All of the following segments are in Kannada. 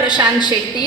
ಪ್ರಶಾಂತ್ ಶೆಟ್ಟಿ,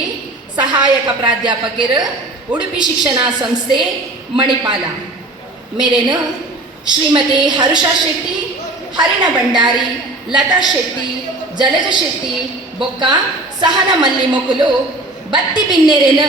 ಸಹಾಯಕ ಪ್ರಾಧ್ಯಾಪಕರು, ಉಡುಪಿ ಶಿಕ್ಷಣ ಸಂಸ್ಥೆ ಮಣಿಪಾಲ. ಮೇರೇನು ಶ್ರೀಮತಿ ಹರುಷಾ ಶೆಟ್ಟಿ, ಹರಿಣ ಭಂಡಾರಿ, ಲತಾ ಶೆಟ್ಟಿ, ಜಲಜ ಶೆಟ್ಟಿ ಬೊಕ್ಕ ಸಹನ ಮಲ್ಲಿ ಮೊಕುಲು ಬತ್ತಿ ಬಿನ್ನೆರೆನು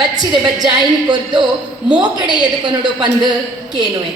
ಬಚ್ಚಿದೆ ಬಜ್ಜಾಯಿನ್ ಕೊರ್ದು ಮೋಕೆಡೆ ಎದುಕೊನುಡು ಪಂದು ಕೇನುವೆ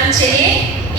ಅಂಚೆನೆ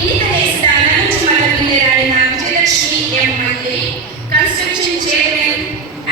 ಇನಿತ ದೇಶದ ನಂಜುಮಲ ಬಿನ್ನೆರಾಳಿನ ವಿಜಯಲಕ್ಷ್ಮಿ ಎಂ ಮಲ್ಲಿ, construction chairman,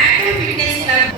active fitness club.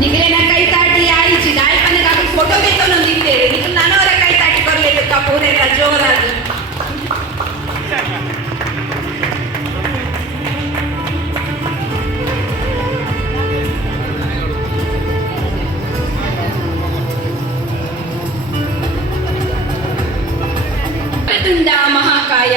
ನಿಗಲೇನ ಕೈ ತಾಟಿ ಆಯಿಸಿ ಗಾಯಪನಿಗೆ ಹಾಕಿ ಫೋಟೋ ಬೇಕು ನಂದಿದ್ದೇವೆ. ನೀವು ನಾನವರ ಕೈ ತಾಟಿ ಕೊರಲಿದ್ದು ಕಪೂರೆಲ್ಲ ಜೋರಾಗಿ ತುಂಡ ಮಹಾಕಾಯ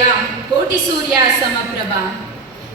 ಕೋಟಿ ಸೂರ್ಯ ಸಮಪ್ರಭ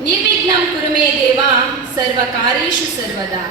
ನಿರ್ವಿಘ್ನಂ ಕುರುಮೇ ದೇವ ಸರ್ವಕಾರ್ಯೇಷು ಸರ್ವದಾ.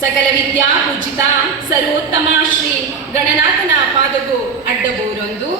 ಸಕಲ ವಿದ್ಯಾ ಪೂಜಿತ ಸರ್ವೋತ್ತಮ ಶ್ರೀ ಗಣನಾಥನ ಪಾದಗೂ ಅಡ್ಡಬೋರೊಂದು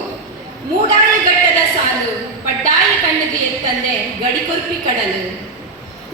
ಮೂಡಾಯಿ ಗಟ್ಟದ ಸಾಲು ಪಡ್ಡಾಯಿ ಕಣ್ಣಿಗೆ ಎತ್ತಂದೆ ಗಡಿಕೊರ್ಪಿ ಕಡಲು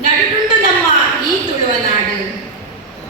ನಡುಟುಂಡು ನಮ್ಮ ಈ ತುಳುವ ನಾಡು.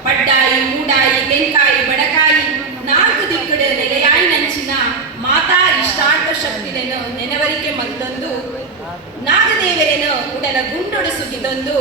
ಪಡ್ಡಾಯಿ ಮೂಡಾಯಿ ತೆಂಕಾಯಿ ಬಡಕಾಯಿ ನಾಲ್ಕು ದಿಕ್ಕುಡು ನೆಲೆಯಾಯಿ ನಂಚಿನ ಮಾತಾ ಇಷ್ಟಾರ್ಥ ಶಕ್ತಿಯನ್ನು ನೆನವರಿಕೆ ಮತ್ತೊಂದು ನಾಗದೇವರೇನು ಉಡಲ ಗುಂಡೊಡು ಸುಗಿದೊಂದು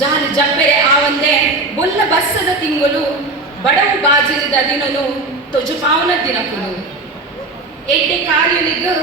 ಜಾಲಿ ಜಪ್ಪೆರೆ ಆವಂದೆ ಬೊಲ್ಲ ಬಸ್ಸದ ತಿಂಗಳು ಬಡವು ಬಾಜಿರಿದ ದಿನನು ತೊಜುಪಾವನ ದಿನಕುಲು ಎಡ್ಡೆ ಕಾರ್ಯಲಿಗೂ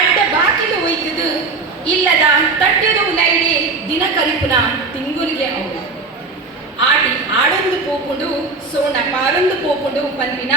ಅಡ್ಡ ಬಾಕಿಲು ಒಯ್ತದು ಇಲ್ಲದ ತಟ್ಟೆದು ಉಲೈಡೆ ದಿನ ಕರಿಪುನ ತಿಂಗುಲಿಗೆ ಅವರು ಆಡಿ ಆಡೊಂದು ಪೋಪುಂಡು ಸೋಣ ಪಾರೊಂದು ಪೋಪುಂಡು ಪಂಪಿನ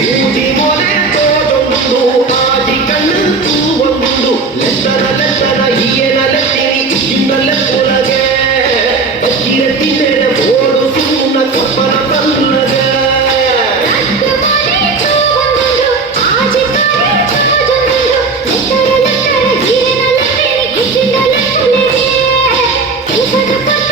Mudi mole to jong do aji kan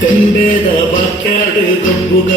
ತಂಬೆದ ಬಾಕ್ಯಾಡು ಗೊಂಬುಗ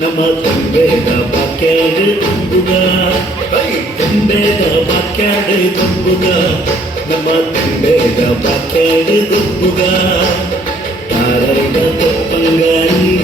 ನಮ್ಮ ತಂಬೆದ ಬಾಕ್ಯಾಡು ಗೊಂಬುಗ ತಂಬೆದ ಬಾಕ್ಯಾಡು ಗೊಂಬುಗ ನಮ್ಮ ತಂಬೆದ ಬಾಕ್ಯಾಡು ಗೊಂಬುಗ ತಾರೈದ ತಪ್ಪಂಗಾಯಿ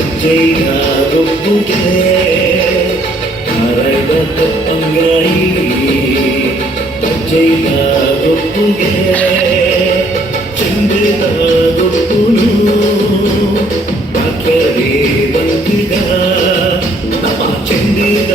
ಅಜ್ಜೈನ ಗೊಂಬುಗೆ ತಾರೈದ ತಪ್ಪಂಗಾಯಿ ಅಜ್ಜೈನ ಗೊಂಬುಗೆ ಚಂದ್ರದ ದೊಡ್ಡುನು ಬಾಕ್ಯರೇ ಬಂದಿಗ ನಮ್ಮ ಚಂದ್ರದ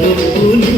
ದೊಡ್ಡುನು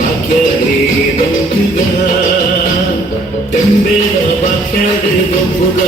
ಬಾಕ್ಯರೇ ಬಂದಿಗ ತೆಂಬೆದ ಬಾಕ್ಯಾಡು ದೊಬ್ಬುಗ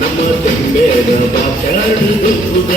ನಮ್ಮ ತೆಂಬೆದ ಬಾಕ್ಯಾಡು ದೊಬ್ಬುಗ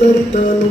తరితాను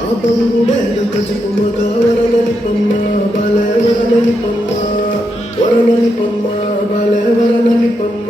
ఆ బంగుడేల కజపు మగ వరనలిపమ్మ బలే వరనలిపమ్మ వరనలిపమ్మ బలే వరనలిపమ్మ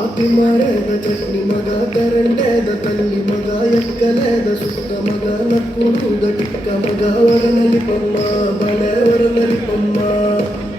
ఆపి మారేద చట్ని మగ కరండేద తల్లి మగ ఎక్కలేద సుక్క మగ నక్కుడుగ టిక్క మగ వరనలిపమ్మ బలే వరనలిపమ్మ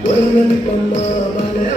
వరనలిపమ్మ బలే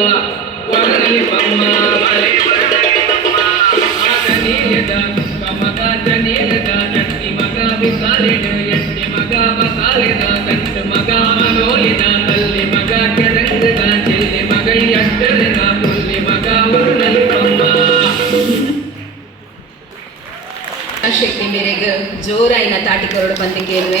ಶೆಟ್ಟಿ ಮೇರೆಗೆ ಜೋರಾಯಿನ ತಾಟಿಕೊರಡು ಬಂದಿದ್ದೇವೆ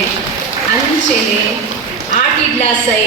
ಅಂಚೆನೆ ಆಟಿಡ್ಲಾ ಸೈ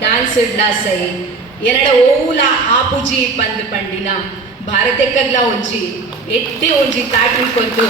ಡ್ಯಾನ್ಸ್ ಇಡ್ಲಾ ಸೈ ಎರಡ ಓಲ ಆಪುಜಿ ಪಂದ್ ಪಂಡಿನ ಭಾರತಕ್ಕಗ್ಲ ಒಂಜಿ ಎತ್ತೆ ಒಂಜಿ ತಾಟಿ ಕೊಂದು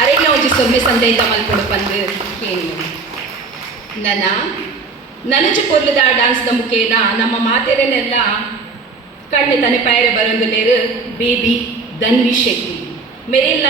ಅರೆಗ್ಲ ಒಂಜಿ ಸೊಮ್ಮೆ ಸಂದೇತ ಮಲ್ಪೊಡು ಪಂದ್ ಕೇಳಿ ನನಜು ಕೊರ್ಲದ ಡ್ಯಾನ್ಸ್ದ ಮುಖೇನ ನಮ್ಮ ಮಾತೆರೆನೆಲ್ಲ ಕಣ್ಣು ತನೆ ಪೈರೆ ಬರೋದು ಲೇರು ಬೇಬಿ ಧನ್ವಿ ಶೆಟ್ಟಿ ಮೇರೆಲ್ಲ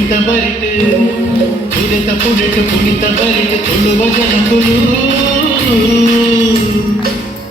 ಕುಣಿತ ಬರಿತು ಉದಿತ ಪುಡಿಟು ಕುಣಿತ ಬರಿತು ತುಳುವ ಜನಕುಲು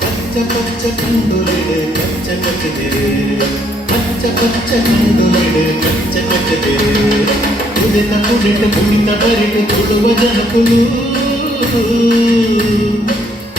ಕಚ್ಚ ಕಚ್ಚ ಕಂಡುಲಿಡೆ ಕಚ್ಚ ಕಚ್ಚದಿರೆ ಕಚ್ಚ ಕಚ್ಚ ಕಂಡುಲಿಡೆ ಕಚ್ಚ ಕಚ್ಚದಿರೆ ಉದಿತ ಪುಡಿಟು ಕುಣಿತ ಬರಿತು ತುಳುವ ಜನಕುಲು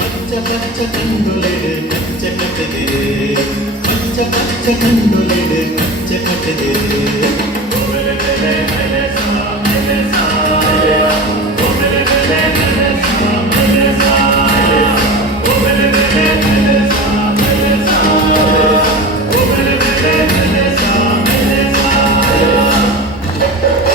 ಕಚ್ಚ ಕಚ್ಚ ಕಂಡುಲಿಡೆ ಕಚ್ಚ ಕಚ್ಚದಿರೆ ಕಚ್ಚ ಕಚ್ಚ ಕಂಡುಲಿಡೆ ಕಚ್ಚ ಕಚ್ಚದಿರೆ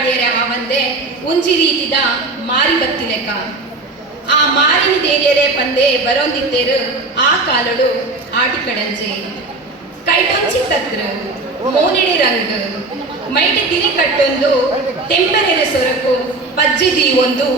ಪಾಡ್ಯರೆ ಅವಂದೆ ಒಂಜಿ ರೀತಿದ ಮಾರಿ ಬತ್ತಿಲೆಕ ಆ ಮಾರಿನ ದೇರಿಯರೆ ಪಂದೆ ಬರೋಂದಿತ್ತೇರು ಆ ಕಾಲಡು ಆಟಿ ಕಡಂಜೆ ಕೈಟೊಂಚಿ ತತ್ರ ಮೋನಿಡೆ ರಂಗ್ ಮೈಟಿ ದಿನಿ ಕಟ್ಟೊಂದು ತೆಂಪೆರೆರೆ ಸೊರಕು ಪಜ್ಜಿದಿ ಒಂದು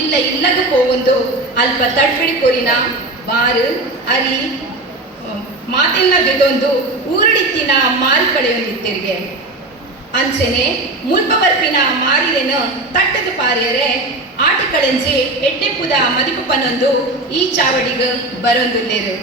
ಇಲ್ಲ ಇಲ್ಲಗ ಪೋವೊಂದು ಅಲ್ಪ ತಡ್ಪಿಡಿ ಕೊರಿನ ಬಾರು ಅರಿ ಮಾತೆಲ್ಲ ಗೆದೊಂದು ಊರಡಿತ್ತಿನ ಮಾರಿ ಕಳೆಯೊಂದಿತ್ತೆರಿಗೆ ಅಂಚೆನೆ ಮುಲ್ಪ ಬರ್ಪಿನ ಮಾರಿರೆನು ತಟ್ಟದ ಪಾರಿಯರೆ ಆಟಿ ಕಳೆಂಜಿ ಎಡ್ಡೆಪ್ಪುದ ಮದಿಪು ಪನೊಂದು ಈ ಚಾವಡಿಗ ಬರೊಂದುಲ್ಲೇರು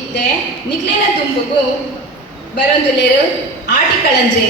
ಇತ್ತೆ ನಿಗ್ಲೇನ ದುಂಬುಗು ಬರೊಂದುಲ್ಲೇರು ಆಟಿ ಕಳಂಜೆ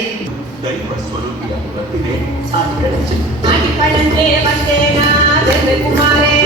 ದೈವ ಸ್ವರೂಪಿಯಾಗಿ ಬರ್ತಿದೆ ಆಟಿ ಕಳಂಜೆ ಆಟಿ ಕಳಂಜೆ ಬಂದೇನ ಬೆಂಬೆ ಕುಮಾರೇ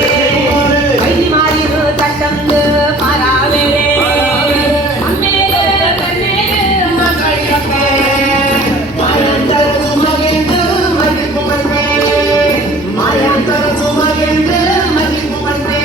ಐಲಿ ಮಾರಿರು ತಟ್ಟಂದು ಪಾರಾವೇರೆ ಅಮ್ಮೇಲೆ ಕಣ್ಣೇಲೆ ಮಗಳಿರಪ್ಪೆ ಮಾಯಾಂತರ ಸುಮಗೆಂದು ಮಗಿಪು ಮಣ್ಣೆ ಮಾಯಾಂತರ ಸುಮಗೆಂದು ಮಗಿಪು ಮಣ್ಣೆ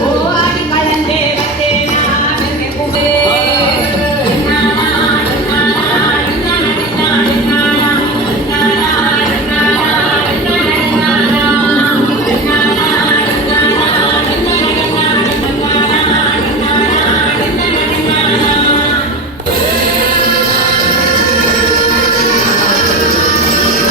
ಓ ಆಟಿ ಕಳಂಜೆ ಬಂದೇನ ಬೆಂಬೆ ಕುಮಾರೇ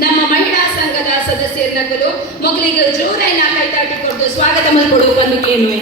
ನಮ್ಮ ಮಹಿಳಾ ಸಂಘದ ಸದಸ್ಯರನ್ನಗಲು ಮೊದಲಿಗೆ ಜೋರಾಯಿನ ಕೈತಾಟಿ ಕೊಟ್ಟು ಸ್ವಾಗತ ಮಾಡಿಕೊಡುವ ಒಂದು ಕೇಳುವೆ.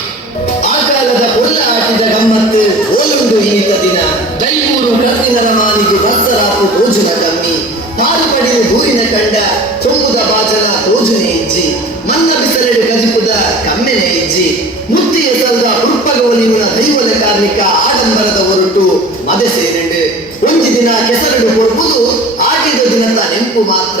ಆ ಕಾಲದ ಕೊಲ್ಲ ಆಟಿದ ಗಮ್ಮತ್ತು ಓಲುಂಡು ಈತ ದಿನ ದೈಮೂರು ಕತ್ತಿನರ ಮಾನಿಗೆ ಮತ್ಸರಾಪು ಭೋಜನ ಕಮ್ಮಿ ಪಾರು ಪಡೆದು ದೂರಿನ ಕಂಡ ಚೊಂಬುದ ಬಾಜನ ತೋಜುನೆ ಇಜ್ಜಿ ಮನ್ನ ಬಿಸಲೆಡು ಗಜಿಪುದ ಕಮ್ಮೆನೆ ಇಜ್ಜಿ ಮುತ್ತಿ ಎಸಲ್ದ ಉಪ್ಪಗವಲಿನ ದೈವದ ಕಾರ್ಮಿಕ ಆಡಂಬರದ ಹೊರಟು ಮದೆ ಸೇರೆಂಡು ಒಂಜಿ ದಿನ ಕೆಸರಡು ಕೊಡ್ಬುದು ಆಟಿದ ದಿನದ ನೆಂಪು ಮಾತ್ರ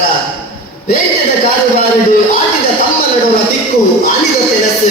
ಬೇಟೆದ ಕಾರುಬಾರಡು ಆಟಿದ ತಮ್ಮ ನಡುವ ತಿಕ್ಕು ಆನಿದ ತೆನಸು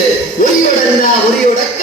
ಒರಿಯೋಡಕ್ಕ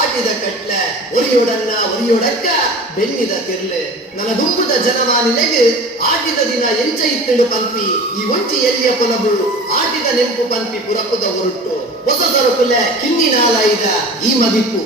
ಆಟಿದ ಕಟ್ಲ ಒರಿಯೋಡಕ್ಕ ಬೆನ್ನಿದ ತಿರ್ಲೆ ನನ್ನ ದುಂಬುದ ಜನಮಾನಿಲೆಗೆ ಆಟಿದ ದಿನ ಎಂಚ ಇತ್ತಿಡು ಪಂಪಿ ಈ ಒಂಚಿ ಎಲ್ಲಿಯ ಪೊಲಬು ಆಟಿದ ನೆಂಪು ಪಂಪಿ ಪುರಪುದ ಹೊರಟು ಹೊಸ ಸರಕುಲೆ ಕಿನ್ನಿನಾಲಾಯ್ದ ಈ ಮದಿಪ್ಪು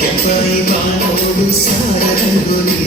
ಕೆಂಪಾಯಿ ಬಾನೋಡು ಸಾರ ರಂಗೋಲಿ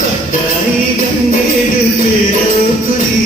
ಕಡ್ಡಾಯಿ ಗಂಗೇಡು ಬೇರೋ ಕುಲಿ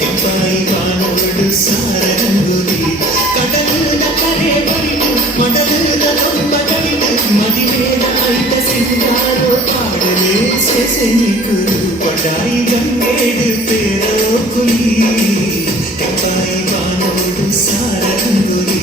ಕೆಂಪಾಯಿ ಬಾನೋಡು ಸಾರ ರಂಗೋಲಿ ಕಡಲದ ಕರೆ ಬರಿದು ಮಡಲದ ದೊಂಬ ಕಡಿದು ಮದಿವೇದ ಐತ ಸಿಂಗಾರೋ ಪಾಡಲೇ ಸೆಸೆನಿಕುರು ಕಡ್ಡಾಯಿ ಗಂಗೇಡು ಬೇರೋ ಕುಲಿ ಕೆಂಪಾಯಿ ಬಾನೋಡು ಸಾರ ರಂಗೋಲಿ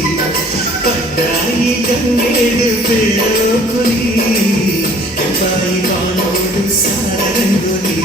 ಕಡ್ಡಾಯಿ ಗಂಗೇಡು ಬೇರೋ ಕುಲಿ ಕೆಂಪಾಯಿ ಬಾನೋಡು ಸಾರ ರಂಗೋಲಿ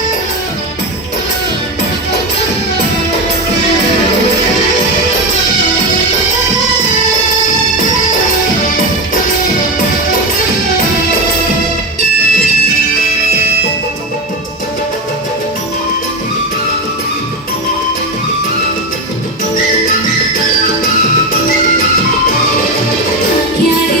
ಯಾರೇ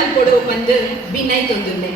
ಮಲ್ಪೊಡು ಬಂದು ಭಿನ್ನೈತೊಂದುಲ್ಲೆ.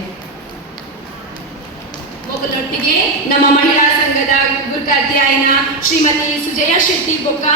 ಮೊದಲೊಟ್ಟಿಗೆ ನಮ್ಮ ಮಹಿಳಾ ಸಂಘದ ಗುರುಕಾರ್ತಿ ಆಯ್ನ ಶ್ರೀಮತಿ ಸುಜಯ ಶೆಟ್ಟಿ ಬೊಕ್ಕ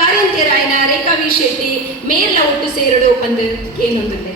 ಕಾರ್ಯಂತಿಯರಾಯ್ನ ರೇಖಾ ವಿ ಶೆಟ್ಟಿ ಮೇರ್ಲ ಒಟ್ಟು ಸೇರಡು ಬಂದು ಏನೊಂದುಲ್ಲೆ.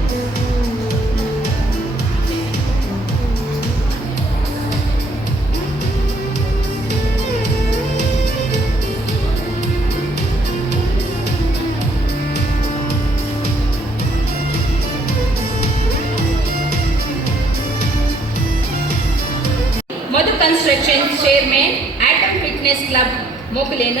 Madhu construction chairman atom fitness club ಮೊಬಲೇನ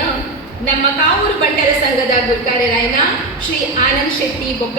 ನಮ್ಮ ಕಾವೂರು ಬಂಟರ ಸಂಘದ ಗುರುಕಾರ್ಯರಾಯನ ಶ್ರೀ ಆನಂದ್ ಶೆಟ್ಟಿ ಬೊಕ್ಕ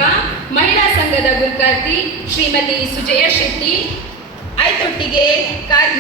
ಮಹಿಳಾ ಸಂಘದ ಗುರುಕಾರ್ತಿ ಶ್ರೀಮತಿ ಸುಜಯ ಶೆಟ್ಟಿ ಐತೊಟ್ಟಿಗೆ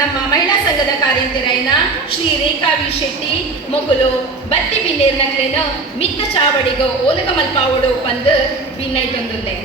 ನಮ್ಮ ಮಹಿಳಾ ಸಂಘದ ಕಾರ್ಯಂತಿರಾಯನ ಶ್ರೀ ರೇಖಾ ವಿ ಶೆಟ್ಟಿ ಮೊಗಲು ಬತ್ತಿ ಬಿನ್ನೇರ್ನಕ್ಲೇನ ಮಿತ್ತ ಚಾವಡಿಗೋ ಓಲಗ ಮಲ್ಪಾವಡು ಪಂದು ಭಿನ್ನೈತೊಂದುಲ್ಲೆ.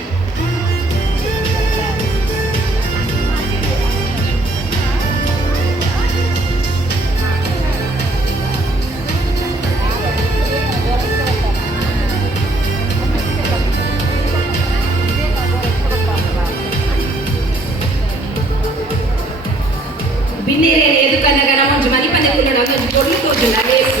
ಬಿನ್ನೇರೇನೆ ಎದುಕನ್ನಗನ ಒಂಜು ಮನಿ ಪಂದೆ ಕುಲ್ಲಡ ಒಂಜು ಕೊಡ್ಲು ತೋಜುಂಡ ರೇಸ್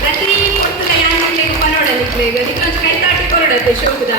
ಪ್ರತಿ ಕೊಡ್ತುಲ ಯಾನ್ನಿಕ್ಲೆಗ್ ಪನೋಡಲಿಕ್ಲೆಗ್ ಅದಕ್ಕೊಂದು ಕೈ ತಾಟಿ ಕೊರಡತ್ತೆ ಶೋಕುದ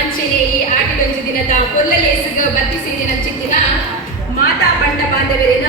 ಅಂಚೆನೆ ಈ ಆಟದೊಂಜು ದಿನದ ಕೊಲ್ಲ ಲೇಸ್ಗ್ ಬತ್ತಿ ಸೀರಿನ ಚಿತ್ತಿನ ಮಾತಾ ಬಂಡ ಬಾಂಧವರೇನ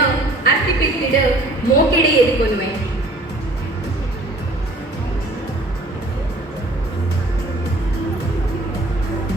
ಅರ್ತಿ ಪಿತ್ತಿಡ್ ಮೋಕೆಡೆ ಎದುಕೊನ್ವೆ.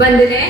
ಬಂದರೆ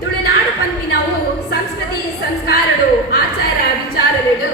ತುಳುನಾಡು ಪಂಪಿನವು ಸಂಸ್ಕೃತಿ ಸಂಸ್ಕಾರಡು ಆಚಾರ ವಿಚಾರಗಳು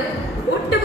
ಒಟ್ಟಿಗೆ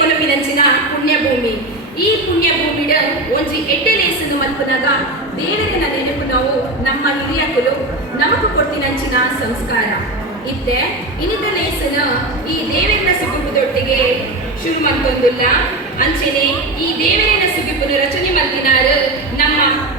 ಕೊಲುಪಿನಂಚಿನ ಪುಣ್ಯಭೂಮಿ ಈ ಪುಣ್ಯಭೂಮಿಡ ಒಂಜಿ ಎಡ್ಡೆಲೇಸನ್ನು ಮಲ್ಪನಾಗ ದೇವರಿನ ನೆನಪು ನಾವು ನಮ್ಮ ಹಿರಿಯಕುಲು ನಮಕು ಕೊಡ್ತಿನಂಚಿನ ಸಂಸ್ಕಾರ ಇತ್ತೆ ಇನ್ನಿತ ಲೇಸನ ಈ ದೇವರಿನ ಸುಗುಪುದೊಟ್ಟಿಗೆ ಶುರು ಮಾಡ್ಕೊಂದಿಲ್ಲ. ಅಂಚೆನೆ ಈ ದೇವರಿನ ಸುಗಿಪುನ ರಚನೆ ಮಲ್ತಿನಾರು ನಮ್ಮ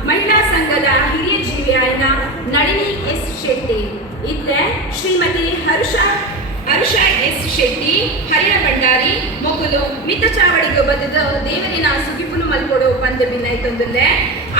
ಮಹಿಳಾ ಸಂಘದ ಹಿರಿಯ ಜೀವಿಯಾಯನ ನಳಿನಿ ಎಸ್ ಶೆಟ್ಟಿ ಇತ್ತೆ ಶ್ರೀಮತಿ ಹರ್ಷ ಎಸ್ ಶೆಟ್ಟಿ ಹರಿಯ ಭಂಡಾರಿ ಮೊಗಲು ಮಿತ ಚಾವಡಿಗೆ ಬದದ ದೇವರಿನ ಸುಗಿಪುನು ಮಲ್ಕೊಡು ಪಂದ ಭಿನ್ನೈತೊಂದುಲ್ಲೆ.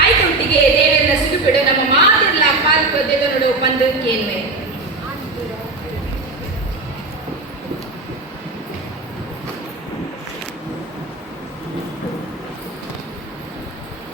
ಆಯ್ತೊಟ್ಟಿಗೆ ದೇವರಿನ ಸುಗಿಪಿಡು ನಮ್ಮ ಮಾತಿರ್ಲ ಪಾಲ್ಪದ್ದೆದು ನೋಡು ಪಂದ ಕೇಳ್ವೆ.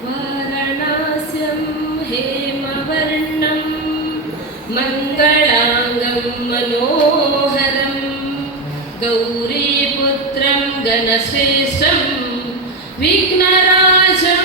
वाराणास्यं हेमवर्णं मङ्गलाङ्गं मनोहरं गौरीपुत्रं गणश्रेष्ठं विघ्नराजं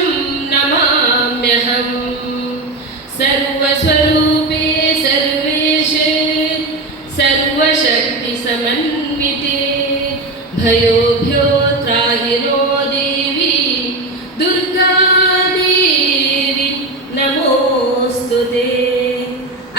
नमाम्यहं सर्वस्वरूपे सर्वेशे सर्वशक्तिसमन्विते भयोभ्यो त्राहिनो देवी दुर्गा देवी नमोस्तुते.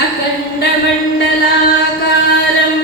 अखण्डमण्डलाकारं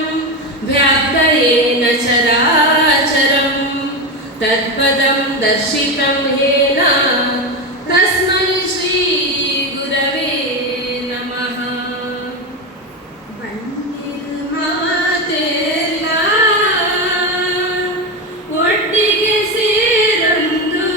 व्याप्तयेन चराचरं तत्पदं दर्शितं येन तस्मै श्री गुरवे नमः. ಒಟ್ಟಿಗೆ ಸೇರೊಂದು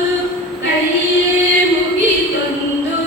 ಕೈಯೇ ಮುಗಿತೊಂದು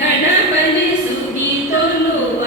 ಗಣಪತಿ ಸುಗಿತೊನ್ನುವ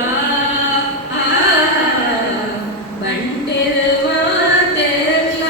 ಬಂಟೆರುವ ತೆರಲ.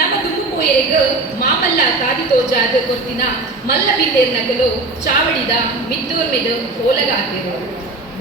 ನಮ್ಮ ದುಂಬುಪೋಯರಿಗ ಮಾಮಲ್ಲ ಕಾದಿತೋಜಾದ ಕೊರ್ತಿನ ಮಲ್ಲ ಬಿನ್ನೇರ್ನಗಲು ಚಾವಡಿದ ಮಿತ್ತೂರ್ಮೆದ ಓಲಗಾತಿರು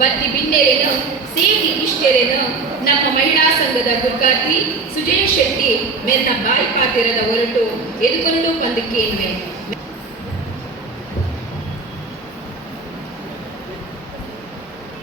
ಬತ್ತಿ ಬಿನ್ನೇರೇನು ಸೇರಿ ಇಷ್ಟೇರೇನು ನಮ್ಮ ಮಹಿಳಾ ಸಂಘದ ಗುರುಕಾರ್ತಿ ಸುಜಯ ಶೆಟ್ಟಿ ಮೇಲ್ನ ಬಾಯಿ ಪಾತಿರದ ಹೊರಟು ಎದುಕೊಂಡು ಪಂದಕ್ಕೇನ್ವೆ.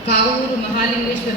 ಕಾವೂರು ಮಹಾಲಿಂಗೇಶ್ವರ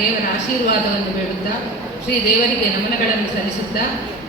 ದೇವರ ಆಶೀರ್ವಾದವನ್ನು ಬೇಡುತ್ತಾ ಶ್ರೀ ದೇವರಿಗೆ ನಮನಗಳನ್ನು ಸಲ್ಲಿಸುತ್ತಾ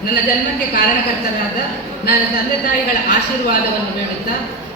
ನನ್ನ ಜನ್ಮಕ್ಕೆ ಕಾರಣಕರ್ತರಾದ ನನ್ನ ತಂದೆ ತಾಯಿಗಳ ಆಶೀರ್ವಾದವನ್ನು ಬೇಡುತ್ತಾ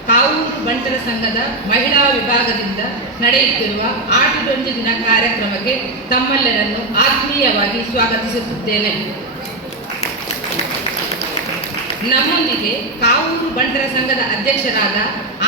ಕಾವೂರು ಬಂಟರ ಸಂಘದ ಮಹಿಳಾ ವಿಭಾಗದಿಂದ ನಡೆಯುತ್ತಿರುವ ಆಟಿಡೊಂದು ದಿನ ಕಾರ್ಯಕ್ರಮಕ್ಕೆ ತಮ್ಮೆಲ್ಲರನ್ನು ಆತ್ಮೀಯವಾಗಿ ಸ್ವಾಗತಿಸುತ್ತಿದ್ದೇನೆ. ನಮ್ಮೊಂದಿಗೆ ಕಾವೂರು ಬಂಟರ ಸಂಘದ ಅಧ್ಯಕ್ಷರಾದ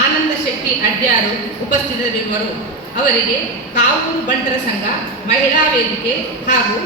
ಆನಂದ ಶೆಟ್ಟಿ ಅಡ್ಯಾರು ಉಪಸ್ಥಿತರಿರುವರು. ಅವರಿಗೆ ಕಾವೂರು ಬಂಟರ ಸಂಘ ಮಹಿಳಾ ವೇದಿಕೆ ಹಾಗೂ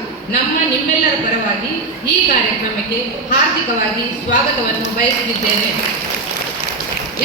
ನಿಮ್ಮೆಲ್ಲರ ಪರವಾಗಿ ಈ ಕಾರ್ಯಕ್ರಮಕ್ಕೆ ಹಾರ್ದಿಕವಾಗಿ ಸ್ವಾಗತವನ್ನು ಬಯಸುತ್ತಿದ್ದೇನೆ.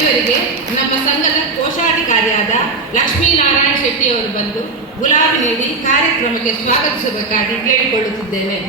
ಇವರಿಗೆ ನಮ್ಮ ಸಂಘದ ಕೋಶಾಧಿಕಾರಿಯಾದ ಲಕ್ಷ್ಮೀನಾರಾಯಣ ಶೆಟ್ಟಿಯವರು ಬಂದು ಗುಲಾಬಿ ನೀಡಿ ಕಾರ್ಯಕ್ರಮಕ್ಕೆ ಸ್ವಾಗತಿಸಬೇಕಾಗಿ ಕೇಳಿಕೊಳ್ಳುತ್ತಿದ್ದೇನೆ.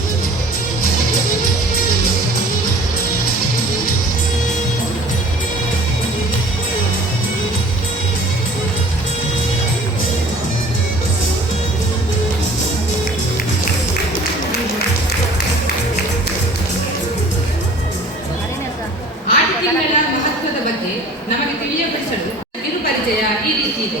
ಆಟಿಕೆಗಳ ಮಹತ್ವದ ಬಗ್ಗೆ ನಮಗೆ ತಿಳಿಯಪಡಿಸಲು ಕಿರುಪರಿಚಯ ಈ ರೀತಿ ಇದೆ.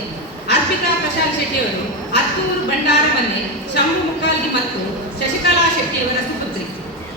ಅರ್ಪಿತಾ ಪ್ರಶಾಂತ್ ಶೆಟ್ಟಿಯವರು ಹತ್ತೂರು ಬಂಡಾರಮನೆ ಶಂಭು ಮುಖಾಲ್ಗಿ ಮತ್ತು ಶಶಿಕಲಾ ಶೆಟ್ಟಿಯವರ ಸುಪುತ್ರಿ.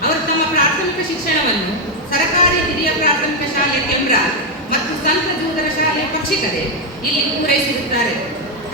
ಅವರು ತಮ್ಮ ಪ್ರಾಥಮಿಕ ಶಿಕ್ಷಣವನ್ನು ಸರಕಾರಿ ಹಿರಿಯ ಪ್ರಾಥಮಿಕ ಶಾಲೆ ಕೆಂಬ್ರಾಲ್ ಮತ್ತು ಸಂತ ಜೂದರ ಶಾಲೆ ಪಕ್ಷಿಕರೆ ಇಲ್ಲಿ ಪೂರೈಸಿರುತ್ತಾರೆ.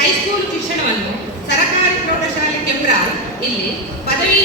ಹೈಸ್ಕೂಲ್ ಶಿಕ್ಷಣವನ್ನು ಸರಕಾರಿ ಪ್ರೌಢಶಾಲೆ ಕೆಂಬ್ರಾಲ್ ಇಲ್ಲಿ ಪದವಿ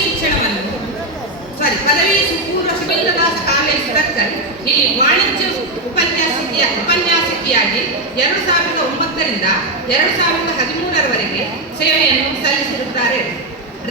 ಪೂರ್ವ ಶಿವದಾಸ್ ಕಾಲೇಜ್ ತಕ್ಕಲ್ ಇಲ್ಲಿ ವಾಣಿಜ್ಯ ಉಪನ್ಯಾಸಕಿಯಾಗಿ 2009ರಿಂದ 2013ರವರೆಗೆ ಸೇವೆಯನ್ನು ಸಲ್ಲಿಸಿರುತ್ತಾರೆ.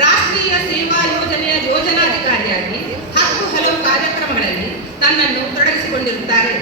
ರಾಷ್ಟ್ರೀಯ ಸೇವಾ ಯೋಜನೆಯ ಯೋಜನಾಧಿಕಾರಿಯಾಗಿ ಹಲವು ಕಾರ್ಯಕ್ರಮಗಳಲ್ಲಿ ತನ್ನನ್ನು ತೊಡಗಿಸಿಕೊಂಡಿರುತ್ತಾರೆ.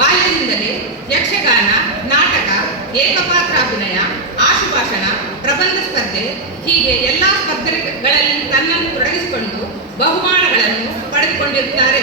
ಬಾಲ್ಯದಿಂದಲೇ ಯಕ್ಷಗಾನ, ನಾಟಕ, ಏಕಪಾತ್ರಾಭಿನಯ, ಆಶುಭಾಷಣ, ಪ್ರಬಂಧ ಸ್ಪರ್ಧೆ ಹೀಗೆ ಎಲ್ಲ ಸ್ಪರ್ಧೆಗಳಲ್ಲಿ ತನ್ನನ್ನು ತೊಡಗಿಸಿಕೊಂಡು ಬಹುಮಾನಗಳನ್ನು ಪಡೆದುಕೊಂಡಿರುತ್ತಾರೆ.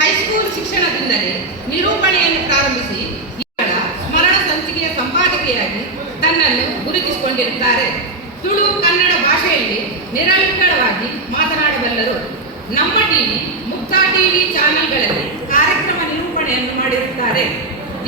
ಹೈಸ್ಕೂಲ್ ಶಿಕ್ಷಣದಿಂದಲೇ ನಿರೂಪಣೆಯನ್ನು ಪ್ರಾರಂಭಿಸಿ ಇವಳ ಸ್ಮರಣ ಸಂಚಿಕೆಯ ಸಂಪಾದಕಿಯಾಗಿ ತನ್ನನ್ನು ಗುರುತಿಸಿಕೊಂಡಿರುತ್ತಾರೆ. ತುಳು ಕನ್ನಡ ಭಾಷೆಯಲ್ಲಿ ನಿರರ್ಗಳವಾಗಿ ಮಾತನಾಡಬಲ್ಲರು. ನಮ್ಮ ಟಿವಿ, ಮುಕ್ತಾ ಟಿವಿ ಚಾನೆಲ್ಗಳಲ್ಲಿ ಕಾರ್ಯಕ್ರಮ ನಿರೂಪಣೆಯನ್ನು ಮಾಡಿರುತ್ತಾರೆ.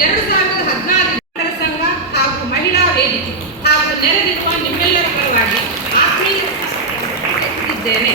2014 ಸಂಘ ಹಾಗೂ ಮಹಿಳಾ ವೇದಿಕೆ ಹಾಗೂ ನೆರೆದಿರುವ ನಿಮ್ಮೆಲ್ಲರ ಪರವಾಗಿ ಆತ್ಮೀಯಿದ್ದೇನೆ.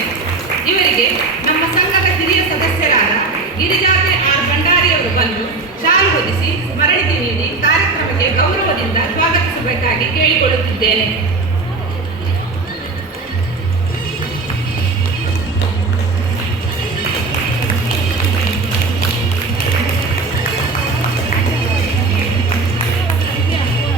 ಇವರಿಗೆ ನಮ್ಮ ಸಂಘದ ಹಿರಿಯ ಸದಸ್ಯರಾದ ಗಿರಿಜಾತೆ ಆರ್ ಭಂಡಾರಿಯವರು ಬಂದು ಶಾಲು ಹೊದಿಸಿ ಸ್ಮರಣಿಕೆ ನೀಡಿ ಕಾರ್ಯಕ್ರಮಕ್ಕೆ ಗೌರವದಿಂದ ಸ್ವಾಗತಿಸಬೇಕಾಗಿ ಕೇಳಿಕೊಳ್ಳುತ್ತಿದ್ದೇನೆ.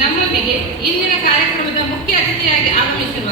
ನಮ್ಮೊಂದಿಗೆ ಇಂದಿನ ಕಾರ್ಯಕ್ರಮದ ಮುಖ್ಯ ಅತಿಥಿಯಾಗಿ ಆಗಮಿಸಿರುವ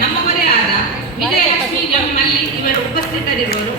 ನಮ್ಮವರೇ ಆದ ವಿಜಯಲಕ್ಷ್ಮಿ ಎಂ ಮಲ್ಲಿ ಇವರು ಉಪಸ್ಥಿತರಿರುವರು.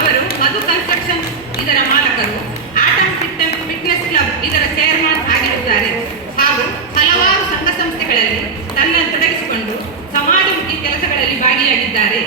ಅವರು ಮಧು ಕನ್ಸ್ಟ್ರಕ್ಷನ್ ಇದರ ಮಾಲಕರು, ಆಟಮ್ ಫಿಟ್ನೆಸ್ ಕ್ಲಬ್ ಇದರ ಚೇರ್ಮನ್ ಆಗಿರುತ್ತಾರೆ ಹಾಗೂ ಹಲವಾರು ಸಂಘ ಸಂಸ್ಥೆಗಳಲ್ಲಿ ತನ್ನನ್ನು ತೊಡಗಿಸಿಕೊಂಡು ಸಮಾಜಮುಖಿ ಕೆಲಸಗಳಲ್ಲಿ ಭಾಗಿಯಾಗಿದ್ದಾರೆ.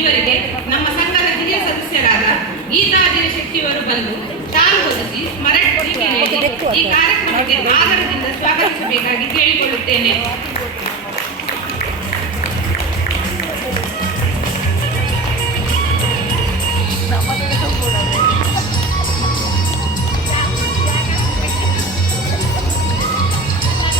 ಇವರಿಗೆ ನಮ್ಮ ಸಂಘದ ಹಿರಿಯ ಸದಸ್ಯರಾದ ಗೀತಾಜಿನ ಶೆಟ್ಟಿಯವರು ಬಂದು ಶಾಲು ಹೊದಿಸಿ ಸ್ಮರಣಿಕೆ ನೀಡಿ ಈ ಕಾರ್ಯಕ್ರಮಕ್ಕೆ ಆದರದಿಂದ ಸ್ವಾಗತಿಸಬೇಕಾಗಿ ಕೇಳಿಕೊಳ್ಳುತ್ತೇನೆ.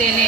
ಸ್ವಾಗತಿಸುತ್ತೇನೆ.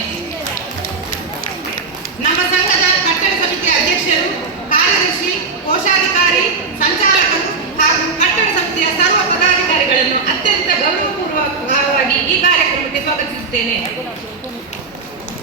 ನಮ್ಮ ಸಂಘದ ಕಟ್ಟಡ ಸಮಿತಿಯ ಅಧ್ಯಕ್ಷರು, ಕಾರ್ಯದರ್ಶಿ, ಕೋಶಾಧಿಕಾರಿ, ಸಂಚಾಲಕರು ಹಾಗೂ ಕಟ್ಟಡ ಸಮಿತಿಯ ಸರ್ವ ಪದಾಧಿಕಾರಿಗಳನ್ನು ಅತ್ಯಂತ ಗೌರವಪೂರ್ವಕವಾಗಿ ಈ ಕಾರ್ಯಕ್ರಮಕ್ಕೆ ಸ್ವಾಗತಿಸುತ್ತೇನೆ.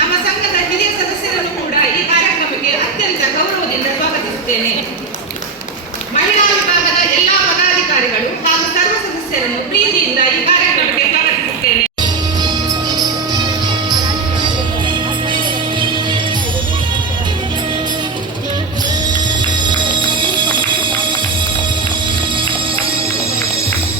ನಮ್ಮ ಸಂಘದ ಹಿರಿಯ ಸದಸ್ಯರನ್ನು ಕೂಡ ಈ ಕಾರ್ಯಕ್ರಮಕ್ಕೆ ಅತ್ಯಂತ ಗೌರವದಿಂದ ಸ್ವಾಗತಿಸುತ್ತೇನೆ. ಮಹಿಳಾ ವಿಭಾಗದ ಎಲ್ಲಾ ಪದಾಧಿಕಾರಿಗಳು ಹಾಗೂ ಸರ್ವ ಸದಸ್ಯರನ್ನು ಪ್ರೀತಿಯಿಂದ ಈ ಕಾರ್ಯಕ್ರಮಕ್ಕೆ ಸ್ವಾಗತಿಸುತ್ತೇನೆ.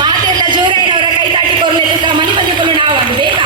ಮಾತೆಲ್ಲ ಜೋರೈನವರ ಕೈ ತಾಟಿ ಕೊರ್ಲೆಲ್ಲ ಮನೆ ಬಂದುಕೊಂಡು ನಾವು ಅದು ಬೇಗ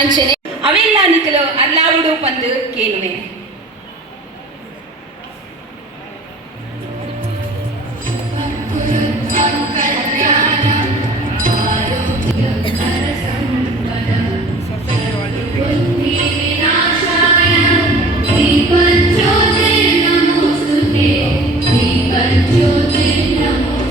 ಅಂಚನೆ ಅವೆಲ್ಲ ನಿಖಲು ಅಲ್ಲಾವುಡು ಪಂದು ಕೇಳುವೆ.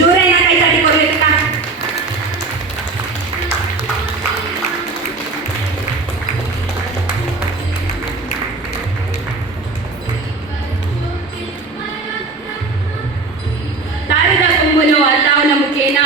ಜೋರೈನ ಕೈ ತಾಟಿ ಕೊರ್ಲೆಲ್ಲ ತಾರದ ಕೊಂಬುನು ಅಲ್ಲಾವನ ಮುಖೇನ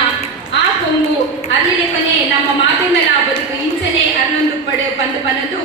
ಆ ಕೊಂಬು ಅರ್ಲಿನ ಕೊನೆ ನಮ್ಮ ಮಾತಿನಲ್ಲ ಬದುಕು ಇಂಚನೆ ಅರ್ನೊಂದು ಪಡೆ ಬಂದು ಬನ್ನದು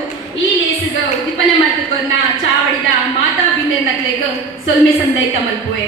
ಈ ಲೇಸಿಗ ಉದಿಪನ ಮಲ್ತುಕೊರ್ನ ಚಾವಡಿದ ಮಾತಾ ಬಿಂದಿರ ನಕ್ಲೆಗ ಸೊಲ್ಮೆ ಸಂದೈತ ಮಲ್ಪುವೆ.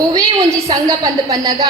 ಓವೇ ಒಂಜಿ ಸಂಘ ಪಂದು ಪನ್ನಗ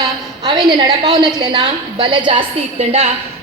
ಅವೇನ ನಡಪಾವನಕ್ಲೆನ ಬಲ ಜಾಸ್ತಿ ಇತ್ತಂಡ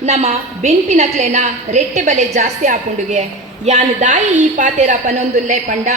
ನಮ್ಮ ಬೆನ್ಪಿನಕ್ಲೆನ ರೆಟ್ಟೆ ಬಲೆ ಜಾಸ್ತಿ ಆಪುಂಡುಗೆ ಯಾನ್ ದಾಯಿ ಈ ಪಾತೆರ ಪನೊಂದುಲ್ಲೆ ಪಂಡ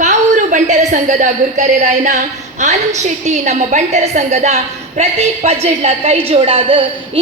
ಕಾವೂರು ಬಂಟರ ಸಂಘದ ಗುರ್ಕರೆರಾಯನ ಆನಂದ್ ಶೆಟ್ಟಿ ನಮ್ಮ ಬಂಟರ ಸಂಘದ ಪ್ರತಿ ಪಜ್ಜಡ್ಲ ಕೈ ಜೋಡಾದ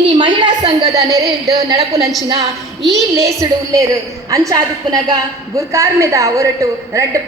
ಇನಿ ಮಹಿಳಾ ಸಂಘದ ನೆರೆಡ್ ನಡಪುನಂಚಿನ ಈ ಲೇಸುಡು ಉಲ್ಲೇರು ಅಂಚಾದುಪ್ಪುನಗ ಗುರ್ಕಾರ್ಮೆದ ಹೊರಟು ರಡ್ಡು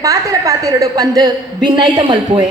ಪಾತೆರಡು ಪಂದು ಭಿನ್ನೈತ ಮಲ್ಪುವೆ.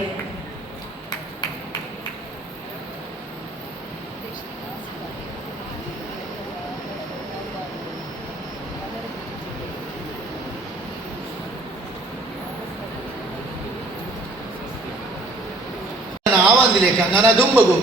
ಆವಂದಿಲೇಕ ನನ್ನ ದುಂಬಗು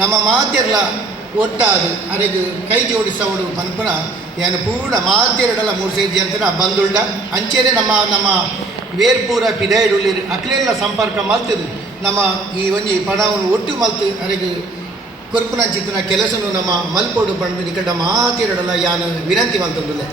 ನಮ್ಮ ಮಾತೆರ್ಲ ಒಟ್ಟಾದು ಅರೆಗ್ ಕೈ ಜೋಡಿಸವಡು ಪನ್ಪುನ ಏನು ಪೂರ್ಣ ಮಾತೆರಡಲ 3 ಸೇರಿ ಅಂತ ಬಂದುಂಡ ಅಂಚೆನೆ ನಮ್ಮ ವೇರ್ಪೂರ ಪಿದಾಯಿಡುಲ್ಲಿ ಅಕ್ಲೆಲ್ಲ ಸಂಪರ್ಕ ಮಲ್ತದು ನಮ್ಮ ಈ ಒಂಜಿ ಪಣವನ್ನು ಒಟ್ಟು ಮಲ್ತು ಅರೆಗ್ ಕೊರ್ಪುನ ಚಿತ್ರ ಕೆಲಸನು ನಮ್ಮ ಮಲ್ಪೋಡು ಪಂಡು ನಿಕಟ ಮಾತೆರಡಲ ಯಾನು ವಿನಂತಿ ಮಲ್ತುಂಡುಲ್ಲೆ.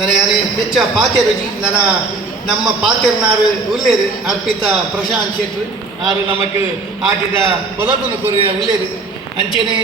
ನಾನು ಹೆಚ್ಚ ಪಾತೆರುಜಿ ನಮ್ಮ ಪಾತೆರ್ನಾರು ಉಲ್ಲೇರು ಅರ್ಪಿತಾ ಪ್ರಶಾಂತ್ ಶೆಟ್ರು ಆರು ನಮಗೆ ಆಟಿದ ಕೊಲಗುನ ಕೊರಿಯ ಉಲ್ಲೇರು ಅಂಚೆನೆ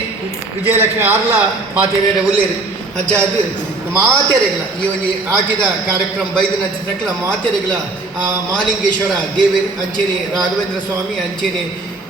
ವಿಜಯಲಕ್ಷ್ಮಿ ಆರ್ಲ ಪಾತೆರೇರ ಉಲ್ಲೇರು ಅಂಚ ಅದು ಮಾತೆರೆಗಳ ಈ ಒಂದು ಆಟಿದ ಕಾರ್ಯಕ್ರಮ ಬೈದಿನ ಚಿತ್ರಕ್ಲ ಮಾತೆರೆಗಳ ಆ ಮಹಾಲಿಂಗೇಶ್ವರ ದೇವೇರು ಅಂಚೆನೆ ರಾಘವೇಂದ್ರ ಸ್ವಾಮಿ ಅಂಚೆನೆ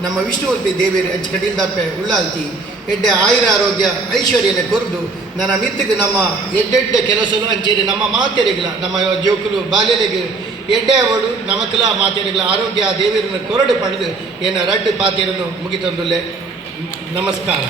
ನಮ್ಮ ವಿಷ್ಣುಮೂರ್ತಿ ದೇವೇರು ಅಂಚೆ ಕಡಿಲ್ದಪ್ಪೆ ಉಳ್ಳಾಲ್ತಿ ಎಡ್ಡೆ ಆಯುರ ಆರೋಗ್ಯ ಐಶ್ವರ್ಯನ ಕೊರದು ನನ್ನ ಮಿತ್ತಿಗೆ ನಮ್ಮ ಎಡ್ಡೆಡ್ಡೆ ಕೆಲಸಲು ಅಂಚೇರಿ ನಮ್ಮ ಮಾತೆರೆಗಳ ನಮ್ಮ ಜೋಕುಲು ಬಾಲ್ಯರಿಗೆ ಎಡ್ಡೆ ಅವಳು ನಮಕಲ ಮಾತೆರೆಗಳ ಆರೋಗ್ಯ ದೇವರನ್ನು ಕೊರಡು ಪಡೆದು ಏನ ರಡ್ಡು ಪಾತೆರನ್ನು ಮುಗಿತಂದುಲ್ಲೆ ನಮಸ್ಕಾರ.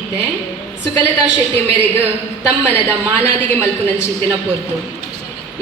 ಇತ್ತೆ ಸುಕಲತಾ ಶೆಟ್ಟಿ ಮೇರೆಗೆ ತಮ್ಮನದ ಮಾನಾದಿಗೆ ಮಲ್ಕುನಂಚಿತ್ತಿನ ಪೊರ್ತು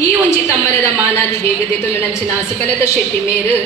ಈ ಒಂಜಿ ತಮ್ಮನದ ಮಾನಾದಿಗೆ ಗದೆತೊಲು ನಂಚಿನ ಸುಕಲತಾ ಶೆಟ್ಟಿ ಮೇರು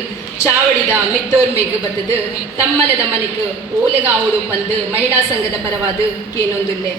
ಚಾವಡಿದ ಮಿತ್ತೋರ್ ಮೇಗ್ ಬತ್ತದು ತಮ್ಮನದ ಮನೆಗೆ ಓಲೆಗಾವಡು ಬಂದು ಮಹಿಳಾ ಸಂಘದ ಪರವಾದ ಕೇನೊಂದುಲ್ಲೆ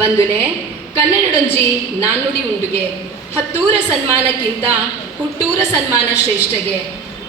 ಬಂದುಲೆ ಕನ್ನಡಡೊಂಜಿ ನಾನುಡಿ ಉಂಡುಗೆ ಹತ್ತೂರ ಸನ್ಮಾನಕ್ಕಿಂತ ಹುಟ್ಟೂರ ಸನ್ಮಾನ ಶ್ರೇಷ್ಠಗೆ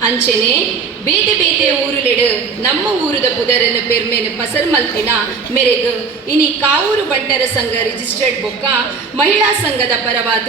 ಅಂಚೆನೆ ಬೇತೆ ಬೇತೆ ಊರುಲೆಡು ನಮ್ಮ ಊರುದ ಪುದರನ್ನು ಪೆರ್ಮೇನು ಪಸರ್ ಮಲ್ತಿನ ಮೇರೆಗೆ ಇನಿ ಕಾವೂರು ಬಂಟರ ಸಂಘ ರಿಜಿಸ್ಟರ್ಡ್ ಬೊಕ್ಕ ಮಹಿಳಾ ಸಂಘದ ಪರವಾದ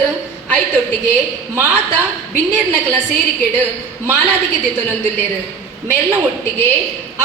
ಐತೊಟ್ಟಿಗೆ ಮಾತ ಬಿನ್ನೇರ್ನಕಲ ಸೇರಿಕೆಡು ಮಾಲಾದಿಗೆ ದೆತೊನೊಂದುಲ್ಲೇರು ಮೆರ್ನ ಒಟ್ಟಿಗೆ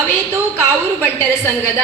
ಅವೇತೋ ಕಾವೂರು ಬಂಟರ ಸಂಘದ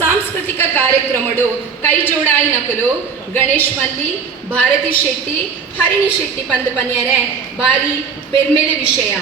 ಸಾಂಸ್ಕೃತಿಕ ಕಾರ್ಯಕ್ರಮಡು ಕೈ ಜೋಡಾಯಿ ನಕಲು ಗಣೇಶ್ ಮಲ್ಲಿ ಭಾರತಿ ಶೆಟ್ಟಿ ಹರಿಣಿ ಶೆಟ್ಟಿ ಪಂದು ಪನ್ಯರೆ ಬಾರಿ ಪೆರ್ಮೆಲೆ ವಿಷಯ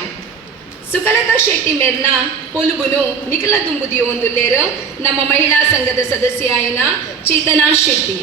ಸುಕಲತಾ ಶೆಟ್ಟಿ ಮೇರ್ನ ಪೊಲುಬುನು ನಿಖಲ ತುಂಬುದಿಯೋ ಒಂದು ಲೇರು ನಮ್ಮ ಮಹಿಳಾ ಸಂಘದ ಸದಸ್ಯ ಆಯ್ನ ಚೇತನಾ ಶೆಟ್ಟಿ.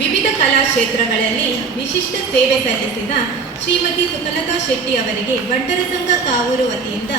ವಿವಿಧ ಕಲಾ ಕ್ಷೇತ್ರಗಳಲ್ಲಿ ವಿಶಿಷ್ಟ ಸೇವೆ ಸಲ್ಲಿಸಿದ ಶ್ರೀಮತಿ ಸುಕಲತಾ ಶೆಟ್ಟಿ ಅವರಿಗೆ ಬಂಟರ ಸಂಘ ಕಾವೂರು ವತಿಯಿಂದ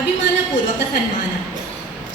ಅಭಿಮಾನಪೂರ್ವಕ ಸನ್ಮಾನ.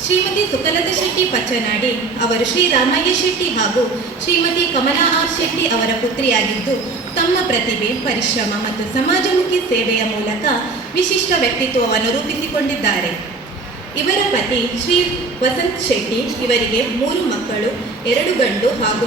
ಶ್ರೀಮತಿ ಸುಕಲತಾ ಶೆಟ್ಟಿ ಪಚ್ಚನಾಡಿ ಅವರು ಶ್ರೀ ರಾಮಯ್ಯ ಶೆಟ್ಟಿ ಹಾಗೂ ಶ್ರೀಮತಿ ಕಮಲಾ ಆರ್ ಶೆಟ್ಟಿ ಅವರ ಪುತ್ರಿಯಾಗಿದ್ದು ತಮ್ಮ ಪ್ರತಿಭೆ, ಪರಿಶ್ರಮ ಮತ್ತು ಸಮಾಜಮುಖಿ ಸೇವೆಯ ಮೂಲಕ ವಿಶಿಷ್ಟ ವ್ಯಕ್ತಿತ್ವವನ್ನು ರೂಪಿಸಿಕೊಂಡಿದ್ದಾರೆ. ಇವರ ಪತಿ ಶ್ರೀ ವಸಂತ್ ಶೆಟ್ಟಿ ಇವರಿಗೆ 3 ಮಕ್ಕಳು, 2 ಗಂಡು ಹಾಗೂ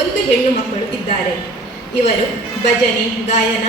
1 ಹೆಣ್ಣು ಮಕ್ಕಳು ಇದ್ದಾರೆ. ಇವರು ಭಜನೆ, ಗಾಯನ,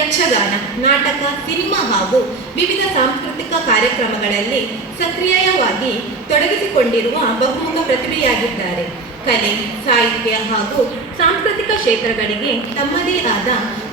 ಯಕ್ಷಗಾನ, ನಾಟಕ, ಸಿನಿಮಾ ಹಾಗೂ ವಿವಿಧ ಸಾಂಸ್ಕೃತಿಕ ಕಾರ್ಯಕ್ರಮಗಳಲ್ಲಿ ಸಕ್ರಿಯವಾಗಿ ತೊಡಗಿಸಿಕೊಂಡಿರುವ ಬಹುಮುಖ ಪ್ರತಿಭೆಯಾಗಿದ್ದಾರೆ. ಕಲೆ, ಸಾಹಿತ್ಯ ಹಾಗೂ ಸಾಂಸ್ಕೃತಿಕ ಕ್ಷೇತ್ರಗಳಿಗೆ ತಮ್ಮದೇ ಆದ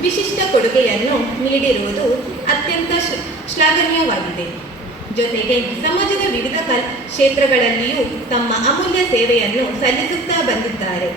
ವಿಶಿಷ್ಟ ಕೊಡುಗೆಯನ್ನು ನೀಡಿರುವುದು ಅತ್ಯಂತ ಶ್ಲಾಘನೀಯವಾಗಿದೆ. ಜೊತೆಗೆ ಸಮಾಜದ ವಿವಿಧ ಕ್ಷೇತ್ರಗಳಲ್ಲಿಯೂ ತಮ್ಮ ಅಮೂಲ್ಯ ಸೇವೆಯನ್ನು ಸಲ್ಲಿಸುತ್ತಾ ಬಂದಿದ್ದಾರೆ.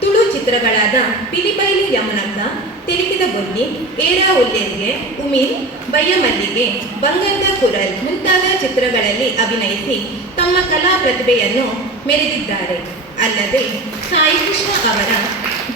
ತುಳು ಚಿತ್ರಗಳಾದ ಪಿಲಿಬೈಲು ಯಮನಕ್ಕ, ತಿರುಕಿದ ಬೊಲ್ಲಿ, ಏರಾ ಉಲ್ಲೇರ್ಗೆ, ಉಮೀರ್, ಬಯ್ಯ ಮಲ್ಲಿಗೆ, ಬಂಗಾರದ ಕುರಲ್ ಮುಂತಾದ ಚಿತ್ರಗಳಲ್ಲಿ ಅಭಿನಯಿಸಿ ತಮ್ಮ ಕಲಾ ಪ್ರತಿಭೆಯನ್ನು ಮೆರೆದಿದ್ದಾರೆ. ಅಲ್ಲದೆ ಸಾಯಿ ಕೃಷ್ಣ ಅವರ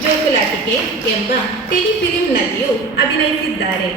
ಜೋಕುಲಾಟಿಕೆ ಎಂಬ ಟೆಲಿಫಿಲ್ಮ್ನಲ್ಲಿಯೂ ಅಭಿನಯಿಸಿದ್ದಾರೆ.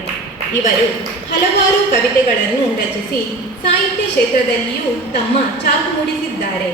ಇವರು ಹಲವಾರು ಕವಿತೆಗಳನ್ನು ರಚಿಸಿ ಸಾಹಿತ್ಯ ಕ್ಷೇತ್ರದಲ್ಲಿಯೂ ತಮ್ಮ ಛಾಪು ಮೂಡಿಸಿದ್ದಾರೆ.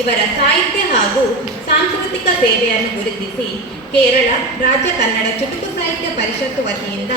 ಇವರ ಸಾಹಿತ್ಯ ಹಾಗೂ ಸಾಂಸ್ಕೃತಿಕ ಸೇವೆಯನ್ನು ಗುರುತಿಸಿ ಕೇರಳ ರಾಜ್ಯ ಕನ್ನಡ ಚುಟುಕು ಸಾಹಿತ್ಯ ಪರಿಷತ್ತು ವತಿಯಿಂದ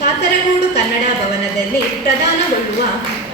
ಕಾಸರಗೋಡು ಕನ್ನಡ ಭವನದಲ್ಲಿ ಪ್ರದಾನಗೊಳ್ಳುವ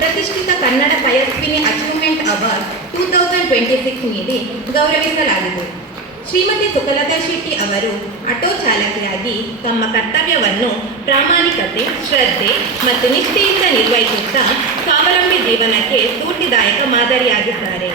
ಪ್ರತಿಷ್ಠಿತ ಕನ್ನಡ ಪಯಸ್ವಿನಿ ಅಚೀವ್ಮೆಂಟ್ ಅವಾರ್ಡ್ 2026 ನೀಡಿ ಗೌರವಿಸಲಾಗಿದೆ. ಶ್ರೀಮತಿ ಸುಕಲತಾ ಶೆಟ್ಟಿ ಅವರು ಆಟೋ ಚಾಲಕಿಯಾಗಿ ತಮ್ಮ ಕರ್ತವ್ಯವನ್ನು ಪ್ರಾಮಾಣಿಕತೆ, ಶ್ರದ್ಧೆ ಮತ್ತು ನಿಷ್ಠೆಯಿಂದ ನಿರ್ವಹಿಸುತ್ತಾ ಸ್ವಾವಲಂಬಿ ಜೀವನಕ್ಕೆ ಸ್ಫೂರ್ತಿದಾಯಕ ಮಾದರಿಯಾಗಿದ್ದಾರೆ.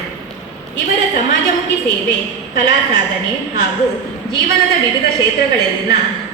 ಇವರ ಸಮಾಜಮುಖಿ ಸೇವೆ, ಕಲಾ ಸಾಧನೆ ಹಾಗೂ ಜೀವನದ ವಿವಿಧ ಕ್ಷೇತ್ರಗಳಲ್ಲಿನ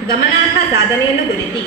ಗಮನಾರ್ಹ ಸಾಧನೆಯನ್ನು ಗುರುತಿ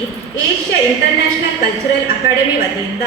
ಏಷ್ಯಾ ಇಂಟರ್ನ್ಯಾಷನಲ್ ಕಲ್ಚರಲ್ ಅಕಾಡೆಮಿ ವತಿಯಿಂದ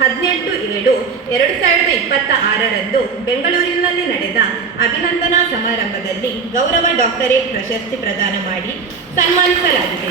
18/7/2026 ಬೆಂಗಳೂರಿನಲ್ಲಿ ನಡೆದ ಅಭಿನಂದನಾ ಸಮಾರಂಭದಲ್ಲಿ ಗೌರವ ಡಾಕ್ಟರೇಟ್ ಪ್ರಶಸ್ತಿ ಪ್ರದಾನ ಮಾಡಿ ಸನ್ಮಾನಿಸಲಾಗಿದೆ.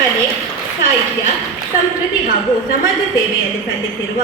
ಕಲೆ, ಸಾಹಿತ್ಯ, ಸಂಸ್ಕೃತಿ ಹಾಗೂ ಸಮಾಜ ಸೇವೆಯಲ್ಲಿ ಸಲ್ಲಿಸಿರುವ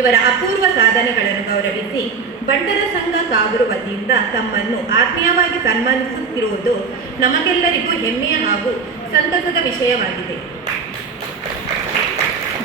ಇವರ ಅಪೂರ್ವ ಸಾಧನೆಗಳನ್ನು ಗೌರವಿಸಿ ಬಂಟರ ಸಂಘ ಕಾವೂರು ವತಿಯಿಂದ ತಮ್ಮನ್ನು ಆತ್ಮೀಯವಾಗಿ ಸನ್ಮಾನಿಸುತ್ತಿರುವುದು ನಮಗೆಲ್ಲರಿಗೂ ಹೆಮ್ಮೆಯ ಹಾಗೂ ಸಂತಸದ ವಿಷಯವಾಗಿದೆ.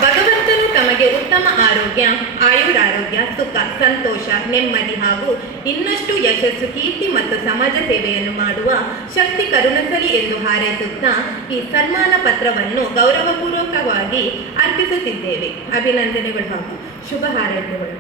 ಭಗವಂತನು ತಮಗೆ ಉತ್ತಮ ಆರೋಗ್ಯ, ಆಯುರಾರೋಗ್ಯ, ಸುಖ, ಸಂತೋಷ, ನೆಮ್ಮದಿ ಹಾಗೂ ಇನ್ನಷ್ಟು ಯಶಸ್ಸು, ಕೀರ್ತಿ ಮತ್ತು ಸಮಾಜ ಸೇವೆಯನ್ನು ಮಾಡುವ ಶಕ್ತಿ ಕರುಣಿಸಲಿ ಎಂದು ಹಾರೈಸುತ್ತಾ ಈ ಸನ್ಮಾನ ಪತ್ರವನ್ನು ಗೌರವಪೂರ್ವಕವಾಗಿ ಅರ್ಪಿಸುತ್ತಿದ್ದೇವೆ. ಅಭಿನಂದನೆಗಳು ಹಾಗೂ ಶುಭ ಹಾರೈಕೆಗಳು.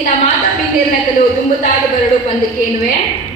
ಇನ್ನ ಮಾತಾ ಪಿಂದಿರ್ನಕಲು ತುಂಬುತ್ತಾಗ ಬರಡು ಪಂದಕ್ಕೇನುವೆ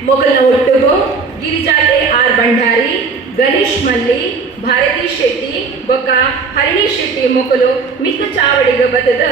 ಮೊಗಲ್ನ ಒಟ್ಟುಗು ಗಿರಿಜಾತೆ ಆರ್ ಭಂಡಾರಿ ಗಣೇಶ್ ಮಲ್ಲಿ ಭಾರತಿ ಶೆಟ್ಟಿ ಬೊಕ್ಕ ಹರಿಣಿ ಶೆಟ್ಟಿ ಮೊಕಲು ಮಿಕ್ಕ ಚಾವಡಿಗ ಬತ್ತದ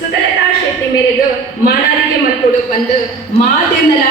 ಸುಧಲತಾ ಶೆಟ್ಟಿ ಮೇರೆಗ ಮಾನಾರಿಗೆ ಮಲ್ಕೊಡು ಪಂದು ಮಾತಿರ್ನಲ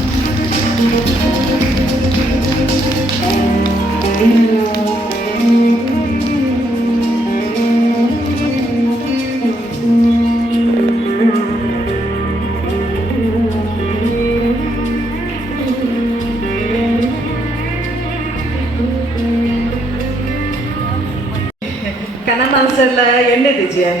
ಕನಮನ್ಸೆಲ್ಲ ಎಣ್ಣೆದು ಜೀವನ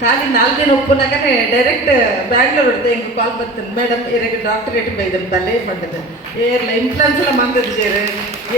ಖಾಲಿ 4 ದಿನ ಒಪ್ಪುನಾಗನೇ ಡೈರೆಕ್ಟ್ ಬ್ಯಾಂಗ್ಳೂರ್ ಹೊಡೆದು ಹೆಂಗೆ ಕಾಲ್ ಬರ್ತದೆ ಮೇಡಮ್ ಇರಗೆ ಡಾಕ್ಟರೇಟ್ ಬೈದನು ತಲೆ ಪಡ್ಡದು ಏರ್ಲ ಇನ್ಫ್ಲುಯೆನ್ಸ್ ಎಲ್ಲ ಮಂದದ್ದು ಜೇರು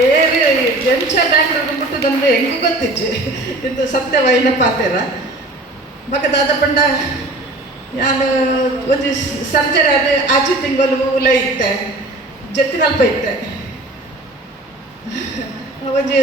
ಏರು ಜಂಚ ಡಾಕ್ಟರ್ ಮುಟ್ಟದಂದ್ರೆ ಹೆಂಗೂ ಗೊತ್ತಿಜ್ಜೆ ಇದು ಸತ್ಯವೈನ ಪಾತೆರ ಬಕದಾದ ಪಂಡ ನಾನು ಒಂದು ಸರ್ಜರಿ ಅದು ಆಚೆ ತಿಂಗಳು ಉಲ ಇತ್ತೆ ಜತ್ತಿನಲ್ಪ ಇತ್ತೆ ಒಂಜಿ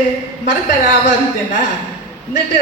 ಮರತರ ಅವ ಅಂತೇನ എന്നിട്ട്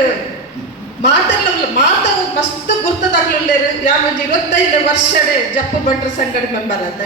ಮಾತಾವು ಮಸ್ತ್ ಗುರ್ತದಾಗ್ಲೇರು ಯಾವ 25 ವರ್ಷಡೆ ಜಪ್ಪು ಭಟ್ರ ಸಂಘದ ಮೆಂಬರ್ ಆದ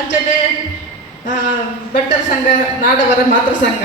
ಅಂಚನೆ ಭಟ್ರ ಸಂಘ ನಾಡವರ ಮಾತೃ ಸಂಘ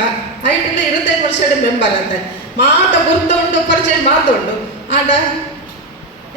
ಐಟಲ್ಲಿ 25 ವರ್ಷಡೆ ಮೆಂಬರ್ ಆದ ಮಾತ ಗುರ್ತ ಉಂಡು ಪರಿಚಯ ಮಾತುಂಡು ಆಡ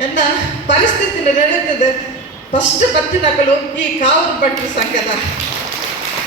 ಎನ್ನ ಪರಿಸ್ಥಿತಿ ನೆನೆತದೆ ಫಸ್ಟ್ ಬತ್ತಿನಗಳು ಈ ಕಾವೂರು ಭಟ್ರ ಸಂಘದ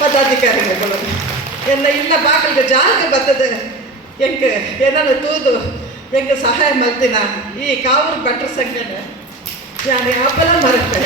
ಪದಾಧಿಕಾರಿಗಳು ಎನ್ನ ಇಲ್ಲ ಬಾಗಿಲಿಗೆ ಜಾಗ ಬರ್ತದೆ ಹೆಂಗೆ ಏನಾದ್ರು ತೂದು ಹೆಂಗೆ ಸಹಾಯ ಮಾಡ್ತೀನ ಈ ಕಾವೂರು ಭಟ್ರ ಸಂಘನ ಯಾನು ಹಬ್ಬಲ ಮರತ್ತೆ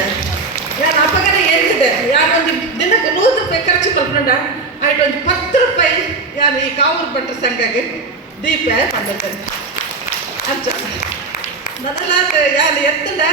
ಯಾನು ಹಬ್ಬಗನೆ ಏನಿದೆ ಯಾನೊಂದು ದಿನಕ್ಕೆ 100 ರೂಪಾಯಿ ಖರ್ಚು ಕೊಟ್ಕೊಂಡ ಆಯ್ತು ಒಂದು 10 ರೂಪಾಯಿ ಯಾನು ಈ ಕಾವೂರು ಭಟ್ರ ಸಂಘಗೆ ದೀಪ ಬಂದತ್ತೆ ಅಂಚ ನನ್ನಲಾದ ಯಾನು ಎತ್ತದ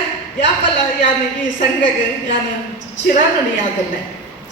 ಯಾಪಲ್ಲ ಯಾನು ಈ ಸಂಘಗೆ ಯಾನು ಚಿರಾಮಣಿ ಆದನ್ನೆ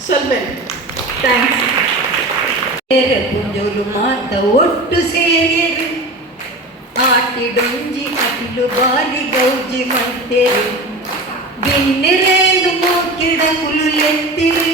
ಸೊಲ್ಮೆ ಥ್ಯಾಂಕ್ಸ್ ಪುಂಜೋಲು ಮಾತ ಒಟ್ಟು ಸೇರಿ ಆಟಿಡೊಂಜಿ ಅಟಿಲು ಬಾಲಿ ಗೌಜಿ ಮಂತೇರು ಬಿನ್ನೆರೇದು ಮೂಕಿಡ ಹುಲು ಲೆತ್ತಿರು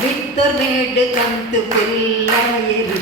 ಮಿತ್ತರ್ ಮೇಡ್ ಕಂತು ಪುಲ್ಲಾಯರು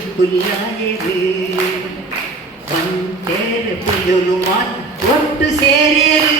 ಮಂತೇರು ಪುಂಜೋಲು ಮಾತ ಒಟ್ಟು ಸೇರೇರು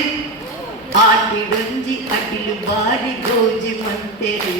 ಆಟಿಡೊಂಜಿ ಅಟಿಲು ಬಾಲಿ ಗೌಜಿ ಮಂತೇರು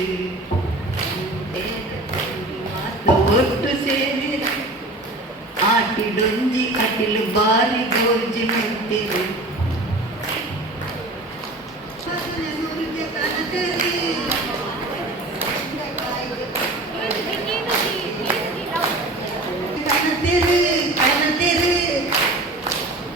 ಒಟ್ಟು ಸೇರಿ ಆಟಿಡೊಂಜಿ ಅಟಿಲು ಬಾರಿ ಗೋಜಿ ಮೆಟ್ಟಿರು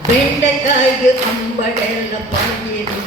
ಬೆಂಡೆಕಾಯಿಗೆ ಅಂಬಡೆಲ್ಲ ಪಾಗೆರು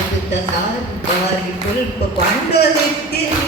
ಉಡುತ್ತ ಸಾರು ಬಾರಿ ಸ್ವಲ್ಪ ಕೊಂಡೋದಿತ್ತಿರು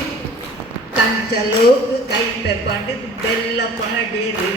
ಕಂಚಲೋಕು ಕೈಪೆ ಪಡೆದು ಬೆಲ್ಲ ಪಾಡೇರು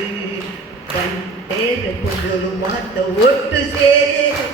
ಬಂಟೇರು ಪುಂಜೋಲು ಮಾತ ಒಟ್ಟು ಸೇರಿ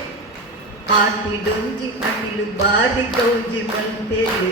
ಆಟಿಡೊಂಜಿ ಅಟಿಲು ಬಾರಿ ಗೌಜಿ ಮಂತೇರು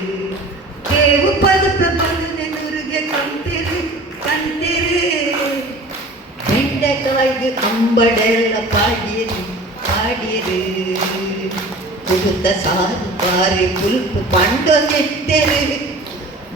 ದೇವು ಪದಪ ಬಂದೆ ನುರುಗೆ ಕಂತೇರು ಬೆಂಡೆಕಾಯಿಗೆ ಅಂಬಡೆಲ್ಲ ಪಾಡೇರು ಉಡುತ್ತ ಸಾರು ಬಾರಿ ಪುಲ್ಪ ಪಂಡೊಂದಿಟ್ಟೇರು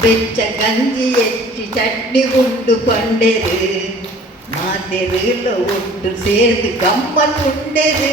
ಬೆಚ್ಚ ಗಂಜಿ ಎಚ್ಚಿ ಚಟ್ನಿ ಉಂಡು ಕೊಂಡೆರು ಮಾತೆರೆಲ್ಲ ಒಟ್ಟು ಸೇರಿದು ಗಮ್ಮತ್ತುಂಡೆರು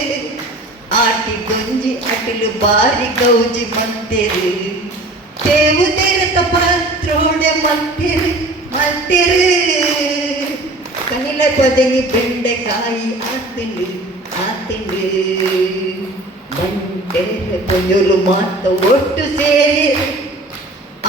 ಆಟಿ ಗೊಂಜಿ ಅಟಿಲು ಬಾರಿ ಗೌಜಿ ಮಂತೆರು ತೇವು ತೆರೆತ ಪಾತ್ರೋಡೆ ಮಂತೆರು ಕನಿಲೆ ಪದಗಿ ಬೆಂಡೆಕಾಯಿ ಆತಿಲು ಬಂಟೆರೆ ಪೊಂಜೋಲು ಮಾತ ಒಟ್ಟು ಸೇರಿ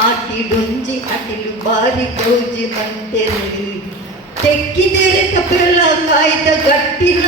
ಆಟಿಡೊಂಜಿ ಅಟಿಲು ಬಾರಿ ಗೌಜಿ ಮಂತೆರು ತೆಕ್ಕಿದರೆ ಕಪೆಲ್ಲ ಕಾಯ್ದ ಗಟ್ಟಿಲ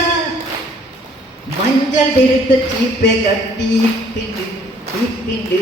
மஞ்சள் எடுத்த சீப்பை கட்டி இத்திண்டு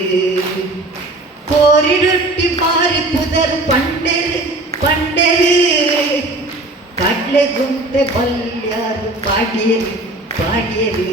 கோரிடொட்டி மாறி புதர் பண்டெரு பண்டெரு கடலை குந்த பல்யாரு பாடியது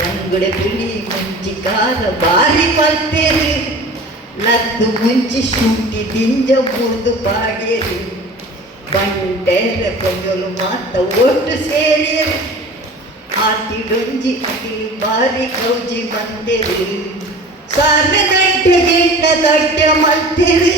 ಗಂಗುಡ ಪುಲಿ ಮುಂಚಿ ಕಾದ ಬಾರಿ ಮಲ್ತೇರು ಲದ್ದು ಮುಂಚಿ ಶುಂಠಿ ದಿಂಜ ಮುರಿದು ಪಾಡಿಯರು ಬಂಡೆರ ಕೊಂಜಲು ಮಾತ ಒಟ್ಟು ಸೇರಿಯರು ಆಟಿಡೊಂಜಿ ಅಟಿಲು ಬಾರಿ ಕೌಜಿ ಬಂದೆರು ಸಾರ್ವೆ ಗಂಟೆ ಗೆಂಡ ದಡ್ಡ ಮಲ್ತೇರು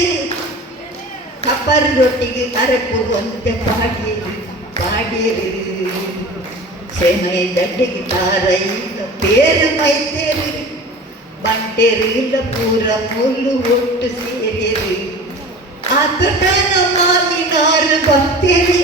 ಕಪ್ಪರ್ ರೊಟ್ಟಿಗೆ ಕರಪು ಒಂದೆ ಪಾಡಿಯರು செமை தட்டிக்கு தாரையில் பேரு மைத்தேரு பண்டெருல பூர முள்ளு ஒட்டு சேரு அத்துட்டன மாமினாரு பத்தேரு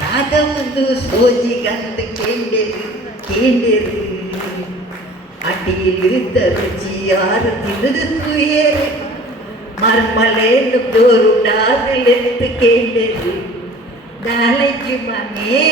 நாத வந்து சோஜி கந்து கேண்டெரு அடியில் இருந்த ருச்சி யாரு திரு துயரு மர்மலேன்னு டோருடாதில் எடுத்து கேண்டெரு ನಾಳೆಗೆ ಮನೆ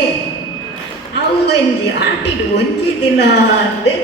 ಅವು ಒಂಜಿ ಆಟಿಡು ಒಂಜಿ ದಿನ ಅಂದು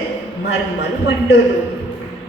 ಮರ್ಮಲ್ ಪಂಡೋರು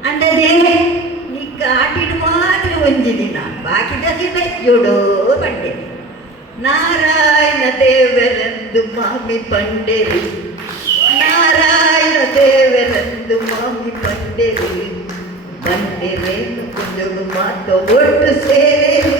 ಅಂದದೇ ನಿಕ್ಕ ಆಟಿಡು ಮಾತ್ರ ಒಂಜಿ ದಿನ ಬಾಕಿದ ದಿನ ಜೋಡೋ ಪಂಡೆ ನಾರಾಯಣ ದೇವರಂದು ಮಾಮಿ ಪಂಡೆರು ನಾರಾಯಣ ದೇವರಂದು ಮಾಮಿ ಪಂಡೆರು ಬಂಡೆರೇನು ಕುಂಜಲು ಮಾತ ಒಟ್ಟು ಸೇರೇರು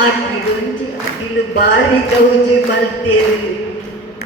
ಆಟಿಡೊಂಜಿ ಅಟಿಲು ಬಾರಿ ಗೌಜಿ ಮಲ್ತೇರು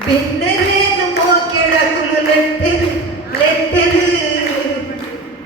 ಬಿಂದರೇನು ಮೋಕೆಡಕುಲು ಲೆಟ್ಟೆರು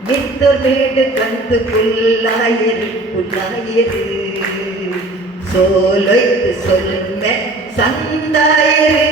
ಬಿತ್ತು ನೀಡು ಕಂತು ಕುಲ್ಲಾಯರು ಸೋಲೊಯ್ತು ಸೊಲ್ಮೆ ಸಂದಾಯರು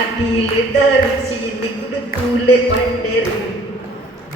ಅಟಿಲಿದ ರುಚಿ ನಿಗುಡು ಕೂಲೆ ಪಂಡೆರು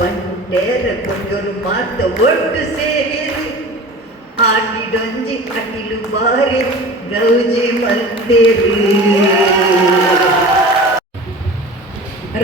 ಬಂಡೇರ ಕೊಂಡರು ಮಾತ ಒಟ್ಟು ಸೇರಿರು ಆಟಿಡೊಂಜಿ ಅಟಿಲು ಬಾರಿ ಗೌಜಿ ಮಲ್ತೇರು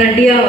ರಂಡಿಯಾವ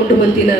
ಒಂದು ಬಂತಿನ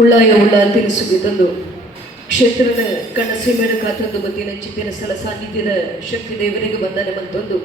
ಉಳ್ಳಾಯ ತಿನಿಸುಗೆ ತಂದು ಕ್ಷೇತ್ರದ ಕಣಸೀಮೆಡ ಕಾತೊಂದು ಬಂತಿನ ಚಿತ್ತಿನ ಸ್ಥಳ ಸಾನ್ನಿಧ್ಯದ ಶಕ್ತಿ ದೇವರಿಗೆ ಬಂದನೆ ಮತ್ತೊಂದು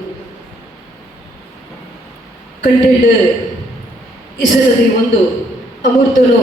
ಕಂಟೆಂಡ್ ಇಸರದಿ ಒಂದು ಅಮೂರ್ತನು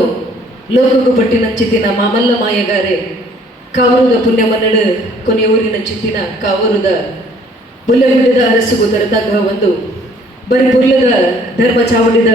ಲೋಕಕ್ಕೂ ಪಟ್ಟಿನ ಚಿತ್ತಿನ ಮಾಮಲ್ಲ ಮಾಯಗಾರೆ ಕಾವೂರದ ಪುಣ್ಯ ಮನ್ನಡು ಕೊನೆಯೂರಿನ ಚಿತ್ತಿನ ಕಾವೂರದ ಬುಲ್ಲೆಗುಡ್ಡದ ಅರಸುಗು ತರತಾಗ ಒಂದು ಬರಿ ಪುರ್ಲದ ಧರ್ಮ ಚಾವಡಿದ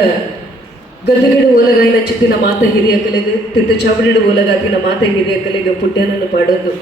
ಗದ್ದಗಿಡು ಓಲಗಾಯಿನ ಚಿತ್ತಿನ ಮಾತ ಹಿರಿಯ ಕಲೆಗೆ ತಿರ್ತ ಚಾವಡಿಡು ಓಲಗಾತಿನ ಮಾತ ಹಿರಿಯ ಕಲೆಗೆ ಪುಡ್ಯನನ್ನು ಪಾಡೋದು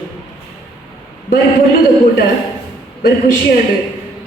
ಬರಿ ಪುರ್ಲದ ಕೂಟ ಬರಿ ಖುಷಿಯಾಡು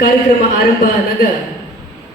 ಕಾರ್ಯಕ್ರಮ ಆರಂಭ ನಗ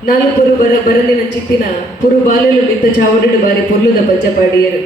ನಾಲ್ಕರು ಬರಲಿನ ಚಿತ್ತಿನ ಪುರು ಬಾಲೆಲು ಮಿತ್ತ ಚಾವಡಿಡು ಬಾರಿ ಪೊರ್ಲುದ ಪಂಚಪಾಡಿಯರು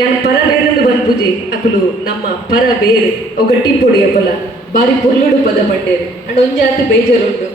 ಯಾನ್ ಪರ ಬೇರೆಂದು ಬಂದ್ಪುಜಿ ಅಕುಲು ನಮ್ಮ ಪರ ಬೇರೆ ಒಗಟ್ಟಿ ಪೊಡಿ ಅಪ್ಪಲ ಬಾರಿ ಪೊರ್ಲುಡು ಪದ ಪಂಡೇರು ಅಂಡ್ ಒಂಜಾತಿ ಬೇಜಾರುಂಡು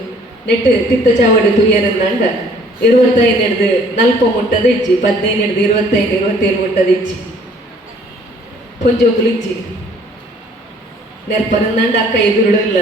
ನೆಟ್ಟು ತಿತ್ತ ಚಾವಡಿ ತುಯ್ಯರನ್ನ ಅಂಡ 25 ಹಿಡ್ದು 40 ಮುಟ್ಟದ ಇಜ್ಜಿ 15 ಹಿಡ್ದು 25 27 ಮುಟ್ಟದ ಇಜ್ಜಿ ಪೊಂಜೊಂಗುಲು ಇಜ್ಜಿ ನೆರ್ಪರಂದಂಡ ಅಕ್ಕ ಎದುರುಡು ಇಲ್ಲ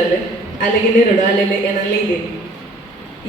ಅಲ್ಲಿಗೆ ನೆರಡು ಅಲ್ಲೆಲ್ಲ ಏನಲ್ಲ ಇದೆ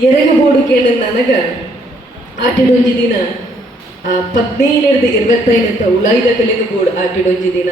ಎರೆಗ ಬೋಡು ಕೇಳ ನನಗ ಆಟಿಡೊಂಜಿ ದಿನ 15 ಹಿಡ್ದು 25 ಅಂತ ಉಳಾಯ್ದ ಕಲೆಗೆ ಬೋಡು ಆಟಿಡೊಂಜಿ ದಿನ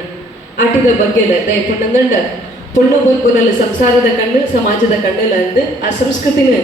ಆಟಿದ ಬಗ್ಗೆ ದಯ ಪೊಣ್ಣಂದಂಡ ಪೊಣ್ಣು ಬಲ್ಪುನಲ್ಲಿ ಸಂಸಾರದ ಕಣ್ಣು ಸಮಾಜದ ಕಣ್ಣಲ್ಲ ಅಂದು ಆ ಸಂಸ್ಕೃತಿನ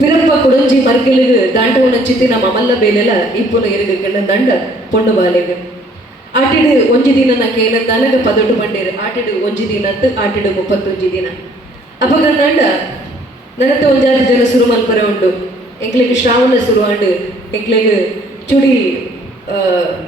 ಪಿರಪ್ಪ ಕುಡಂಜಿ ಮರ್ಗಿಲಿಗೆ ದಾಂಡವನ ಚಿತ್ತಿನ ಮಮಲ್ಲ ಬೇಲೆಲ್ಲ ಇಪ್ಪುನ ಎರಿಗೆ ಕಣ್ಣಂದಂಡ ಪೊಣ್ಣು ಬಾಲೆಗೆ ಆಟಿಡು ಒಂಜಿ ದಿನ ನಾ ಕೇಳಂದಾನಗ ಪದೊಟ್ಟು ಬಂಡೇರು ಆಟಿಡು ಒಂಜಿ ದಿನ ಅಂತ ಆಟಿಡು 31 ದಿನ ಅಪಗಂಡ ನನತ ಒಂಜಾರು ಜನ ಶುರು ಮಲ್ಪರೆ ಉಂಡು ಎಂಕ್ಲೆಗೆ ಶ್ರಾವಣ ಶುರು ಆಂಡು ಎಂಕ್ಲೆಗೆ ಚುಡಿ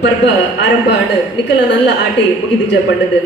ಪರ್ಬ ಆರಂಭ ಆಂಡು ನಿಕಲ ನಲ್ಲ ಆಟಿ ಮುಗಿದಿಜ ಪಂಡದ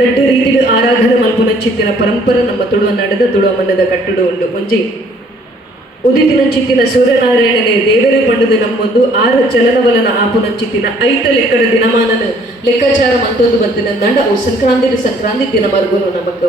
ரெண்டு ರೀತಿಡು ಆರಾಧನೆ ಮಲ್ಪುನ ಚಿತ್ತಿನ ಪರಂಪರೆ ನಮ್ಮ ತುಳುವ ನಡೆದ ತುಳುವ ಮನ್ನದ ಕಟ್ಟುಡು ಉಂಡು ಒಂಜಿ ಉದಿತಿನ ಚಿತ್ತಿನ ಸೂರ್ಯನಾರಾಯಣನೇ ದೇವರೇ ಪಂಡದು ನಮ್ಮೊಂದು 6 ಚಲನವಲನ ಆಪುನ ಚಿತ್ತಿನ 5 ಲೆಕ್ಕದ ದಿನಮಾನನ ಲೆಕ್ಕಾಚಾರ ಮಂತೊಂದು ಬಂತಿನಂದಂಡ ಅವು ಸಂಕ್ರಾಂತಿ ದಿನ ಮರ್ಗುನು ನಮಕ್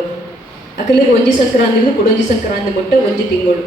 ಅಕಲಿಗೆ ಒಂಜಿ ಸಂಕ್ರಾಂತಿ ಕುಡೊಂಜಿ ಸಂಕ್ರಾಂತಿ ಮುಟ್ಟ ಒಂಜಿ ತಿಂಗಳು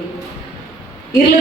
ಇರ್ಲ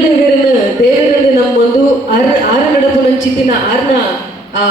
ದೇವರನ್ನು ನಮ್ಮೊಂದು 6 ನಡಪುನ ಚಿತ್ತಿನ 6ನ ಆ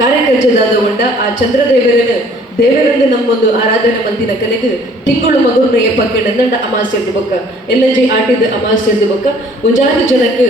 ಕಾರ್ಯಕರ್ಚದಾದ ಉಂಡ ಆ ಚಂದ್ರದೇವರನ್ನು ದೇವರಲ್ಲಿ ನಮ್ಮೊಂದು ಆರಾಧನೆ ಮಂದಿನ ಕಲೆಗೆ ತಿಂಗಳು ಮಗುನ ಎಪ್ಪಕ್ಕೆಂಡ ಅಮಾಸ್ಯದ ಬೊಕ್ಕ ಎಲ್ಲಂಜಿ ಆಟಿದ ಅಮಾಸ್ಯದ ಬೊಕ್ಕ ಒಂಜಾರು ಜನಕ್ಕೆ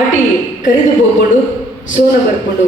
ಆಟಿ ಕರೆದು ಹೋಗ್ಕೊಂಡು ಸೋನ ಬರ್ಕೊಂಡು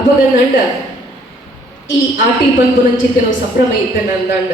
ಅಪಗಂಡ ಈ ಆಟಿ ಪನ್ಪುನಂಚಿತ್ತಿನ ಸಂಭ್ರಮ ಇತ್ತೇನೆ ಅಂದಾಂಡ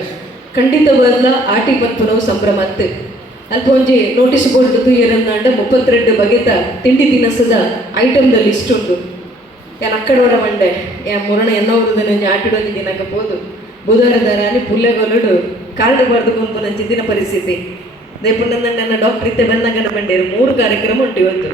ಖಂಡಿತವಾದ ಆಟಿ ಪನ್ಪುನವು ಸಂಭ್ರಮ ಅತ್ತೆ ಅಲ್ಪ ಒಂಜಿ ನೋಟಿಸ್ ಬೋರ್ಡ್ ತೂಯರಂದಾಂಡ 32 ಬಗೆತ ತಿಂಡಿ ತಿನಸದ ಐಟಮ್ದ ಲಿಸ್ಟ್ ಉಂಟು ಯಾನ್ ಅಕ್ಕಡವರ ಮಂಡೆ ಯಾ ಮುರಣ ಎನ್ನವರದನ್ನ ಆಟಿಡೊಂದು ದಿನకపోదు ಬುಧವಾರದಾರಾನಿ ಪುಲ್ಲೆಗೊಲಡು ಕಾರ್ಡ್ ಬರ್ದು ಪನ್ಪುನಂಚಿತ್ತಿನ ಪರಿಸ್ಥಿತಿ ದೇಪುಂಡ ನನ್ನ ಡಾಕ್ಟರ್ ಇತ್ತೆ ಬಂದಾಗ ಮಂಡೇರು 3 ಕಾರ್ಯಕ್ರಮ ಉಂಟು ಇವತ್ತು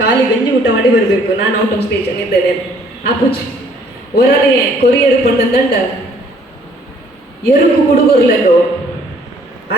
ಖಾಲಿ ಗಂಜಿ ಊಟ ಮಾಡಿ ಬರಬೇಕು ನಾನು ಔಟ್ ಆಫ್ ಸ್ಟೇಷನ್ ಇದ್ದೇನೆ ಆಪುಚ್ ಒರನೆ ಕೊರಿಯರ್ ಪಂಡಂದಂಡ ಎರುಕು ಕುಡುಗೊರ್ಲೆಗೋ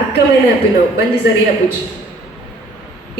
ಅರ್ಕಮೇನೆ ಅಪ್ಪಿನವು ಬಂಜಿ ಸರಿ ಆಪುಚ್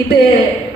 ಇತ್ತೆ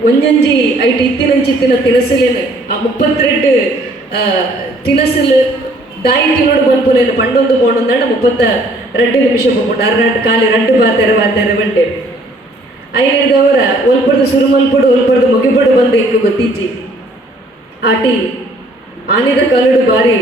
ಒಂಜಂಜಿ ಐಟ್ ಇತ್ತಿನಂಚಿತ್ತಿನ ತಿನಸಿಲೇನೆ ಆ 32 ತಿನಸಿಲು ದಾಯಿ ತಿನ್ನೋಡು ಬಂದ್ಪುಲೇನು ಪಂಡೊಂದು ಬೋಣಂದಂಡ 32 ನಿಮಿಷ ಹೋಗ್ಬಿಟ್ಟು ಅರ್ರಾಟ್ ಖಾಲಿ 2 ಬಾತೆರ ಬಂಡೆ ಐನೇದವರ ಒಲ್ಪಡ್ದು ಸುರುಮಲ್ಪಡು ಒಲ್ಪಡ್ದು ಮುಗಿಪಡು ಬಂದು ಇಂಕು ಗೊತ್ತಿಜ್ಜಿ ಆಟಿ ಆನಿದ ಕಾಲುಡು ಬಾರಿ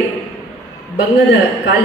ಬಂಗದ ಕಾಲ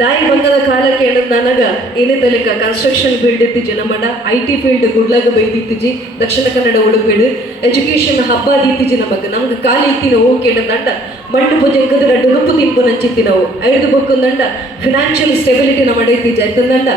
ದಾಯಿ ಬಂಗದ ಕಾಲಕ್ಕೆ ಏನಂದ ನನಗ ಏನೇ ತಲೆಕ construction field ಇತ್ತಿಜಿ ನಮ್ಮಡ IT field ಗುಡ್ಲಾಗ ಬೈದಿತ್ತಿಜಿ Dakshina Kannada ಉಡುಪಿಡು education ಹಬ್ಬ ದೀತಿಜಿ ನಮಗೆ ಖಾಲಿ ಇತ್ತಿನ ಓಕೆ ಏನಂದಂಡ ಮಣ್ಣು ಪೂಜೆಂಕದ 2 ರುಪ್ಪು ತಿಂಪು ನಂಚಿತ್ತಿ ನಾವು 5 ಬೊಕ್ಕಂದಂಡ ಫಿನಾನ್ಷಿಯಲ್ ಸ್ಟೆಬಿಲಿಟಿ ನಮ್ಮ ಮಾಡೈತಿಜಿ ಆಯ್ತಂದಂಡ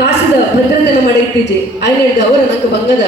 ಕಾಸಿದ ಭದ್ರತೆ ನಮ್ಮ ಮಾಡೈತಿಜಿ ಆಯ್ನೇಳ್ದು ಅವರ ನಂಗೆ ಬಂಗದ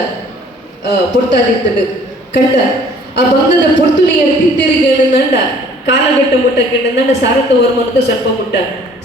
ಪೊರ್ತಾದಿತ್ತದು ಕಂಡ ಆ ಬಂಗದ ಪೊರ್ತುನಿಯರು ತಿಂತಿರಿಗೆ ಏನಂದಂಡ ಕಾಲಗಟ್ಟ ಮುಟ್ಟಕ್ಕೆ ಏನಂದಂಡ ಸಾರಥ ವರ್ಮನತ ಸ್ವಲ್ಪ ಮುಟ್ಟ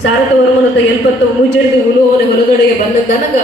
ಸಾರಥ ವರ್ಮನತ ಎಲ್ಪತ್ತು ಮುಜರ್ದು ಉಳುವವನ ಹೊಲಗಡೆಗೆ ಬಂದದನಗ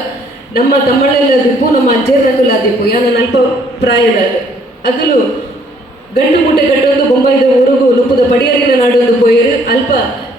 ನಮ್ಮ ತಮ್ಮಳೆಲ್ಲ ದಿಪ್ಪು ನಮ್ಮ ಅಜ್ಜೇರ್ನಕುಲ ದಿಪ್ಪು ಯಾನ ಅಲ್ಪ ಪ್ರಾಯದಾಗ ಅಗಲು ಗಂಡು ಮುಟ್ಟೆ ಕಟ್ಟೊಂದು ಬೊಂಬಾಯಿದ ಊರುಗು ನುಪ್ಪುದ ಪಡಿಯರಿನ ನಾಡೊಂದು ಪೋಯರು ಅಲ್ಪ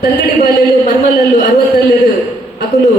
ತಂಗಡಿ ಬಾಲೆಲು ಮರ್ಮಲಲ್ಲು 60 ಅಕುಲು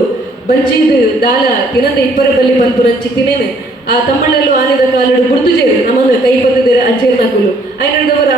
ಬಂಚಿದು ದಾಲ ತಿನಂದ 20 ಬಲ್ಲಿ ಪನ್ಪುರಂಚಿ ತಿನೇನೆ ಆ ತಮ್ಮಳಲ್ಲೂ ಆನೆದ ಕಾಲಡು ಗುರ್ತುಜೇರು ನಮ್ಮನ್ನು ಕೈ ಪಂದಿದ್ದೇರೆ ಅಜ್ಜೇರ್ ನಕುಲು ಐನದವರ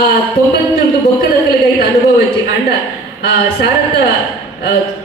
ಆ 90 ಬೊಕ್ಕದ ಕಲಿಗೈತ ಅನುಭವ ಅಜ್ಜಿ ಅಂಡ ಸಾರತ್ತ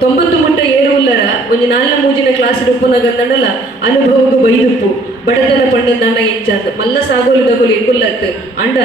90 ಮುಟ್ಟ ಏರು ಉಲ್ಲರ ಒಂಜಿ 4 ಮೂಜಿನ ಕ್ಲಾಸ್ ಉಪ್ಪುನಗಂದಲ್ಲ ಅನುಭವಗೂ ಬೈದುಪ್ಪು ಬಡತನ ಪಂಡಂದಂಡ ಎಂಚಂದ ಮಲ್ಲ ಸಾಗೋಲು ದಗೋಲು ಎಂಗುಲ್ಲತ್ತು ಅಂಡ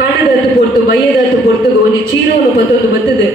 ಕಾಣದತ್ತು ಪೊರ್ತು ಬಯ್ಯದತ್ತು ಪೊರ್ತುಗು ಒಂಜಿ ಚೀರೋನು ಪತ್ತೊಂದು ಬತ್ತದು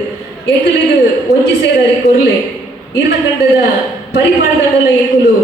ಎಂಕುಲಿಗೆ ಒಂಜಿ ಸೇದಾರಿ ಕೊರ್ಲೆ ಇರ್ನ ಕಂಡದ ಪರಿಪಾಡ್ದಂಡಲ ಎಂಕುಲು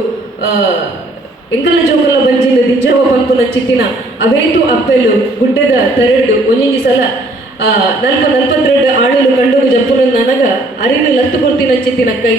ಎಂಕಲ ಜೋಕಲ್ಲ ಬಂಜಿನ ದಿಜ್ಜವ ಪಂಪುನ ಚಿತ್ತಿನ ಅವೇತು ಅಪ್ಪೆಲು ಗುಡ್ಡದ ತರೆಡು ಒಂಜಿ ಸಲ 42 ಆಳಲು ಕಂಡೋಗ ಜಪ್ಪುನ ನನಗ ಅರಿನು ಲತ್ತು ಕೊಡ್ತಿನ ಚಿತ್ತಿನ ಕೈ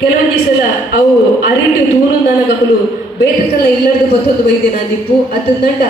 ಕೆಲವೊಂಜಿ ಸಲ ಅವು ಅರಿಟು ತೂರು ನನಗಲು ಬೇಕಲ್ಲ ಇಲ್ಲದ್ದು ಪತ್ತೊಂದು ಬೈದಿನ ದಿಪ್ಪು ಅತ್ತಂದಂಡ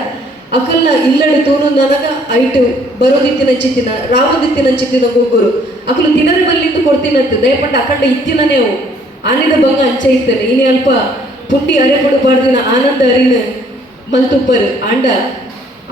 ಅಕಲ್ನ ಇಲ್ಲಡು ತೂರು ನನಗ ಐಟು ಬರೋದಿತ್ತಿನ ಚಿತ್ತಿನ ರಾವದಿತ್ತಿನ ಚಿತ್ತಿನ ಗೊಗ್ಗುರು ಅಕಲು ತಿನರಿ ಬಲ್ಲಿಂದು ಕೊಡ್ತೀನಂತ ದಯಪಟ್ಟ ಅಕಂಡ ಇತ್ತಿನನೇ ಅವು ಆನೆದ ಬಂಗ ಅಂಚೆ ಇತ್ತೇನೆ ಇನಿ ಅಲ್ಪ ಪುಂಡಿ ಅರೆಪಡು ಪಾಡ್ದಿನ ಆನಂದ ಅರಿನ ಮಲ್ತುಪ್ಪರು ಅಂಡ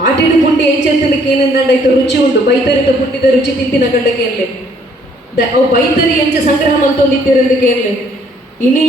ಆಟಿಡು ಪುಂಡಿ ಎಂಚೆತ್ತಲಿಕ್ಕೆ ಏನಂದಂಡ ಐತ ರುಚಿ ಉಂಟು ಬೈತರಿತ ಪುಂಡಿದ ರುಚಿ ತಿಂತಿನ ಕಂಡಕ್ಕೆ ಏನ್ಲೆ ಅವು ಬೈತರಿ ಎಂಚ ಸಂಗ್ರಹ ಮಲ್ತೊಂದಿತ್ತೀರಂದಕ್ಕೆ ಏನ್ಲೆ ಇನಿ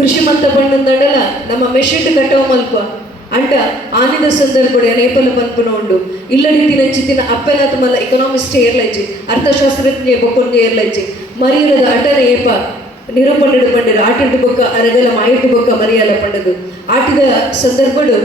ಕೃಷಿ ಮಂತ ಬಣ್ಣಂದಂಡಲ ನಮ್ಮ ಮೆಷಿಡ್ ಕಟ್ಟವ ಮಲ್ಪ ಅಂಡ ಆನಿದ ಸಂದರ್ಭ ನೇಪಲ ಪನ್ಪುನ ಉಂಡು ಇಲ್ಲಡಿ ತಿನಂಚಿತ್ತಿನ ಅಪ್ಪೆಲಾತ ಮಲ್ಲ ಎಕನಾಮಿಸ್ಟ್ ಏರ್ಲಜ್ಜಿ ಅರ್ಥಶಾಸ್ತ್ರಜ್ಞ ಬೊಕ್ಕೊಂದು ಏರ್ಲಜ್ಜಿ ಮರಿಯಲದ ಅಟನ ಏಪ ನಿರೂಪಣೆಡು ಪಂಡರು ಆಟಿಡು ಬೊಕ್ಕ ಅರಗಲ ಮಾಯಿಟ್ಟು ಬೊಕ್ಕ ಮರಿಯಲ ಪಂಡದು ಆಟಿದ ಸಂದರ್ಭಡು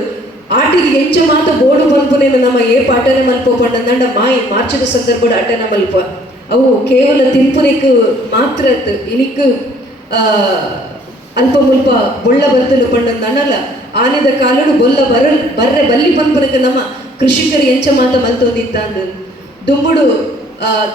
ಆಟಿಗೆ ಎಂಚ ಮಾತ ಬೋಡು ಪನ್ಪುನೇನ ನಮ್ಮ ಏಪ ಅಟನ ಮಲ್ಪ ಪಂಡಂದಂಡ ಮಾಯಿ ಮಾರ್ಚದ ಸಂದರ್ಭಡು ಅಟನ ಮಲ್ಪ ಅವು ಕೇವಲ ತಿನ್ಪುನಿಕ್ ಮಾತ್ರ ಇನಿಕ್ ಅಲ್ಪ ಮುಲ್ಪ ಬೊಳ್ಳ ಬರ್ತಲು ಪಂಡಂದನಲ್ಲ ಆನೆದ ಕಾಲಡು ಬೊಲ್ಲ ಬರ್ರೆ ಬಲ್ಲಿ ಪನ್ಪುನಕ್ಕೆ ನಮ್ಮ ಕೃಷಿಕರು ಎಂಚ ಮಾತ ಮಲ್ತೊಂದಿತ್ತಂದು ದುಂಬುಡು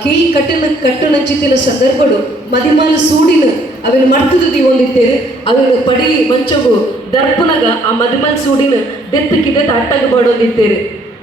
ಕೀ ಕಟ್ಟುನಂಚಿತ್ತಿನ ಸಂದರ್ಭಡು ಮದಿಮಾಲ ಸೂಡಿನ ಅವೇನು ಮರ್ತದು ಒಂದಿತ್ತೇರು ಅವೇನು ಪಡಿ ಮಂಚಗು ದರ್ಪನಾಗ ಆ ಮದಿಮಾಲ ಸೂಡಿನ ದೆತ್ತಕ್ಕಿದ್ದ ಅಟ್ಟಾಗ ಬಾಡೊಂದಿತ್ತೇರು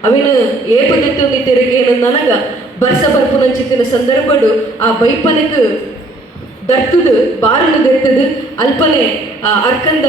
ಅವೇನು ಏಪ ದೆತ್ತೊಂದಿತ್ತೇರು ಏನು ನನಗ ಬರ್ಸ ಬರ್ಪುನಂಚಿತ್ತಿನ ಸಂದರ್ಭಡು ಆ ಬೈಪನಕ್ಕೆ ದರ್ತದು ಬಾರಲು ದೆತ್ತದು ಅಲ್ಪನೆ ಅರ್ಕಂದ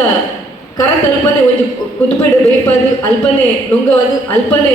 ಕರತಲ್ಪನೆ ಒಂಜಿ ಕುದುಪೆಡು ಬೇಪದು ಅಲ್ಪನೆ ನುಂಗವದು ಅಲ್ಪನೆ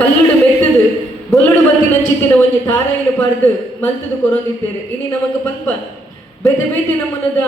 ಕಲ್ಲುಡು ಮೆತ್ತದು ಬೊಲ್ಲುಡು ಬತ್ತಿನಂಚಿತ್ತಿನ ಒಂಜಿ ತಾರಾಯಿನ ಪಾರ್ದು ಮಲ್ತದು ಕೊರೊಂದಿತ್ತೇರು ಇನಿ ನಮಗ ಪನ್ಪ ಬೇತೆ ಬೇತೆ ನಮ್ಮನದ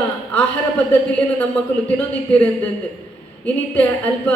ಆಹಾರ ಪದ್ಧತಿಲೇನು ನಮ್ಮ ಮಕ್ಕಳು ತಿನ್ನೊಂದಿತ್ತೇರು ಅಂದಂದು ಇನಿತ್ತೆ ಅಲ್ಪ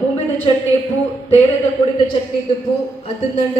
ಪೂಂಬೆದ ಚಟ್ನಿ ಪೂ ತೇರದ ಕುಡಿದ ಚಟ್ನಿ ದುಪ್ಪು ಅತಂದಂಡ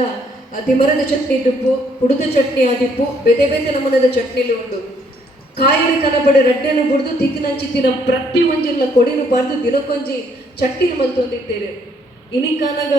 ತಿಮರದ ಚಟ್ನಿ ದುಪ್ಪು ಪುಡುದ ಚಟ್ನಿ ಆದಿಪ್ಪು ಬೇತೆ ಬೇತೆ ನಮ್ಮನದ ಚಟ್ನಿಲಿ ಉಂಡು ಕಾಯಿಲೆ ಕನಪಡೆ ರಡ್ಡೆನು ಬುಡ್ದು ತಿಕ್ಕಿನಂಚಿತ್ತಿನ ಪ್ರತಿ ಒಂಜಿನ ಕೊಡಿನು ಪಾರ್ದು ದಿನಕ್ಕೊಂಜಿ ಚಟ್ನಿನ ಮಲ್ತೊಂದಿತ್ತೇರು ಇನಿ ಕಾನಾಗ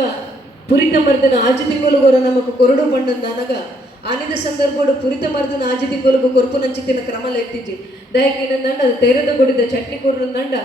ಪುರಿತ ಮರ್ದನ ಆಜಿ ತಿಂಗೊಲುಗೋರ ನಮಕ್ ಕೊರಡು ಪಂಡಂದನಗ ಆನಿದ ಸಂದರ್ಭಡು ಪುರಿತ ಮರ್ದನ ಆಜಿ ತಿಂಗೊಲುಗು ಕೊರ್ಪು ನಂಚಿತ್ತಿನ ಕ್ರಮಲ ಎತ್ತಿಜ್ಜಿ ದಯಕೇನಂದಂಡ ತೇರದ ಕೊಡಿದ ಚಟ್ನಿ ಕೊರ್ರಂದಂಡ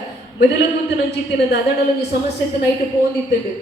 ಮೊದಲ ಕುಂತು ನಂಚಿತ್ತಿನದ ಅದಣ್ಣಲೊಂಜಿ ಸಮಸ್ಯೆ ನೈಟ್ ಪೋಂದಿತ್ತದು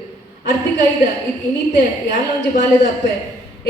ಅರ್ತಿಕಾಯ್ದ ಇನಿತೆ ಯಾಲೊಂಜಿ ಬಾಲೆದ ಅಪ್ಪೆ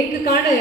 ಎಂಕ್ ಕಾಣೆ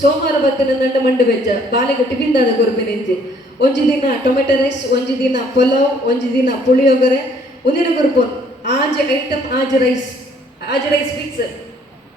ಸೋಮವಾರ ಬತ್ತನಂದಂಡ ಮಂಡು ಬೆಜ್ಜ ಬಾಲೆಗೆ ಟಿಫಿನ್ ದಾದ ಗುರುಪಿನಿಂಜಿ ಒಂಜಿ ದಿನ ಟೊಮೆಟೊ ರೈಸ್ ಒಂಜಿ ದಿನ ಪಲಾವ್ ಒಂಜಿ ದಿನ ಪುಳಿಯೋಗರೆ ಒಂದಿನ ಗುರುಪೋನ್ ಆಜ್ ಐಟಮ್ ಆಜ್ ರೈಸ್ ಫಿಕ್ಸ್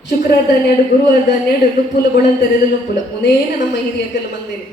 ಶುಕ್ರವಾರದ 12 ಗುರುವಾರದ 12 ನುಪ್ಪುಲ ಬೊಳಂತರೆದ ನುಪ್ಪುಲ ಉನೇನ ನಮ್ಮ ಹಿರಿಯಕಲ್ಲ ಮಂದಿನಿ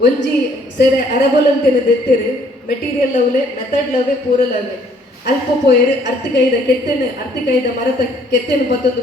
ಒಂಜಿ ಸೆರೆ ಅರಬೊಲಂತೆನ ದೆತ್ತೆರು ಮೆಟೀರಿಯಲ್ ಲವ್ಲೆ ಮೆಥಡ್ ಲವ್ವೆ ಪೂರಲವ್ವೆ ಅಲ್ಪ ಪೋಯರು ಅರ್ತಿಕಾಯ್ದ ಮರತ ಕೆತ್ತೇನು ಪತ್ತೊಂದು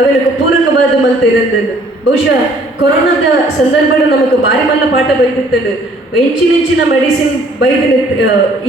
ಅವರಿಗೆ ಪೂರಕವಾದ ಮಲ್ತಿರಂದನು ಬಹುಶಃ ಕೊರೋನಾದ ಸಂದರ್ಭ ನಮಗೆ ಬಾರಿ ಮಲ್ಲ ಪಾಠ ಬೈದಿತ್ತದು ಹೆಂಚಿನ ಮೆಡಿಸಿನ್ ಬೈದಿನ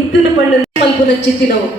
ಇತ್ತಿನ ಪಂಡ ಮಲ್ಪುನ ಚಿತ್ತಿನವು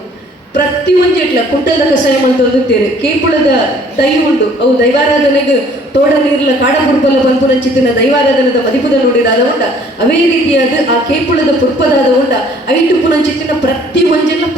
ಪ್ರತಿ ಒಂಜೆಟ್ಲ ಕುಂಟದ ಕಷಾಯ ಮಲ್ತೊಂದುತ್ತೇರು ಕೇಪುಳದ ದೈ ಉಂಡು ಅವು ದೈವಾರಾಧನೆಗೆ ತೋಡ ನೀರ್ಲ ಕಾಡ ಪುರ್ಪಲ ಪಂಪುನ ಚಿತ್ತಿನ ದೈವಾರಾಧನದ ಮದಿಪುದ ನೋಡಿದಾದ ಉಂಡ ಅವೇ ರೀತಿಯಾದ ಆ ಕೇಪುಳದ ಪುರ್ಪದಾದ ಉಂಡ ಐಟು ಪುನ ಚಿತ್ತಿನ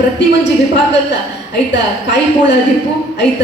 ಪ್ರತಿ ಒಂಜಿ ವಿಭಾಗಲ್ಲ ಐತ ಕಾಯಿ ಪೂಳ ಆದಿಪ್ಪು ಐತ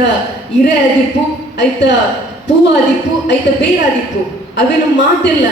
ಹಿರೆ ಆದಿಪ್ಪು ಐತ ಹೂವು ಆದಿಪ್ಪು ಐತ ಬೇರಾದಿಪ್ಪು ಅವೇನು ಮಾತೆಲ್ಲ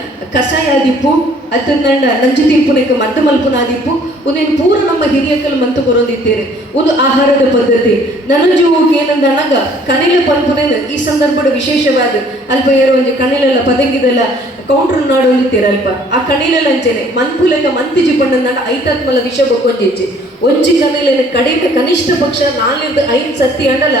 ಕಷಾಯ ಆದಿಪ್ಪು ಅದನ್ನ ನಂಜು ತಿಂಪುನಕ್ಕೆ ಮದ್ದು ಮಲ್ಪುನ ಆದಿಪ್ಪು ಒಂದೇನು ಪೂರ ನಮ್ಮ ಹಿರಿಯಕಲ್ ಮಂತು ಕೊರೋದಿದ್ದೇನೆ ಒಂದು ಆಹಾರದ ಪದ್ಧತಿ ನನಂಜು ಏನಂದನಾಗ ಕಣಿಲ ಪಂಪುನೇನು ಈ ಸಂದರ್ಭದ ವಿಶೇಷವಾದ ಅಲ್ಪ ಏರೋ ಒಂದು ಕಣಿಲೆಲ್ಲ ಪದಗಿದೆಲ್ಲ ಕೌಂಟ್ರ್ ನಾಡೊಂದಿತ್ತೀರ ಅಲ್ಪ ಆ ಕಣಿಲೆಲ್ಲ ಅಂಚೆನೆ ಮನ್ಪುಲೆಗ ಮಂತಿಜಿ ಪಂಡಂದಾಗ ಐತಾತ್ಮಲ ವಿಷ ಬೊಕ್ಕೊಂಜಿಚ್ಚಿ ಒಂಜಿ ಕಣಿಲೆನ ಕಡಿಮೆ ಕನಿಷ್ಠ ಪಕ್ಷ 4-5 ಸತಿ ಅಂಡಲ್ಲ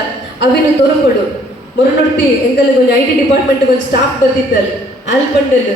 ಅವೇನು ತೊರಕೊಡು ಮೊರನೊಡ್ತಿ ಎಂಗಲ್ಲ ಒಂದು IT ಡಿಪಾರ್ಟ್ಮೆಂಟ್ ಒಂದು ಸ್ಟಾಫ್ ಬಂದಿತ್ತಲ್ಲ ಆಲ್ಪಂಡಲ್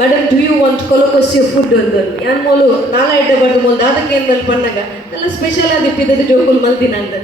ಮೇಡಮ್ ಡು ಯು ವಾಂಟ್ ಕೊಲೊಕೊಸಿಯ ಫುಡ್ ಅಂದರು ಯಾನ್ ಮೂಲು 4 ಐಟ ಬಡ್ದು ಮೂಲು ಅದಕ್ಕೆ ಏನಲ್ಲಿ ಪಣ್ಣಾಗ ಎಲ್ಲ ಸ್ಪೆಷಲ್ ಆಗಿ ಇಪ್ಪಿದ್ದು ಜೋಕುಲ್ ಮಲ್ದಿನ ಅಂತ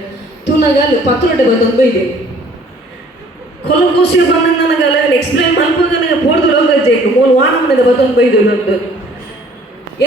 ತೂನಾಗಲು ಪತ್ರೊಡೆ ಬಂದೊಂದು ಬೈದೆ ಕೊಲೊಕೊಸಿಯ ಬಂದ ನನಗಲ್ಲ ಎಕ್ಸ್ಪ್ಲೈನ್ ಮಲ್ಪಂಗ ನನಗೆ ಪೋಡ್ದು ಲೋಕಜ್ಜೇಕು ಮೂಲು ವಾನಮ್ಮನದ ಬತ್ತೊಂದು ಬೈದು ಅಂತ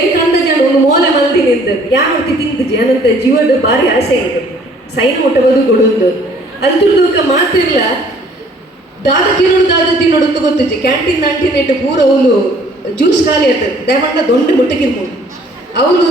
ಎಂಕ ಅಂದಾಜ ಒಂದು ಮೂಲೆ ಮಲ್ದಿನಿ ಅಂತ ಯಾವತ್ತಿ ತಿಂತಿಜಿ ಏನಂತ ಜೀವದ ಭಾರಿ ಆಸೆ ಇದೆ ಸೈನ್ ಮುಟ್ಟ ಬದು ಕೊಡುವುದು ಅಂತರ್ದೂಕ ಮಾತಿಲ್ಲ ದಾದ ತಿನ್ನೋಡು ಅಂತ ಗೊತ್ತಿತ್ತು ಕ್ಯಾಂಟೀನ್ ನಂಟಿನೆಟ್ಟು ಪೂರ ಅವಳು ಜ್ಯೂಸ್ ಖಾಲಿ ಆಗ್ತದೆ ದಯಮಾಡ ದೊಡ್ಡ ಮುಟ್ಟಗಿರ್ಬೋದು ಅವಳು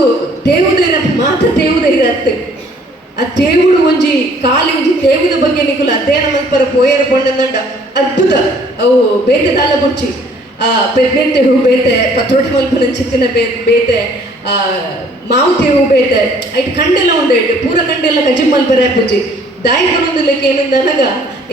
ತೇವುದೇರ ಮಾತ್ರ ತೇವುದೈದ ಅತ್ತೆ ಆ ತೇವುಡು ಒಂಜಿ ಖಾಲಿ ಒಂಜಿ ತೇವುದ ಬಗ್ಗೆ ನಿಕುಲ ಅಧ್ಯಯನ ಮಲ್ಪರ ಪೋಯರ ಪೊಂಡಂದಂಡ ಅದ್ಭುತ ಅವು ಬೇತೆ ದಾಲ ಬುಡ್ಚಿ ಬೇತೆ ಹೂ ಬೇತೆ ಪತ್ರೊಟ್ಟಿ ಮಲ್ಪನ ಚಿತ್ತಿನ ಬೇತೆ ಮಾವು ತೇವು ಬೇತೆ ಐಟ್ ಕಂಡೆಲ್ಲ ಉಂಡೇಟು ಪೂರ ಕಂಡೆಲ್ಲ ಕಜಿ ಮಲ್ಪರ ಪುಜಿ ದಾಯಿ ಕೊನೊಂದಿಲ್ಲಕ್ಕೆ ಏನಂದನಗ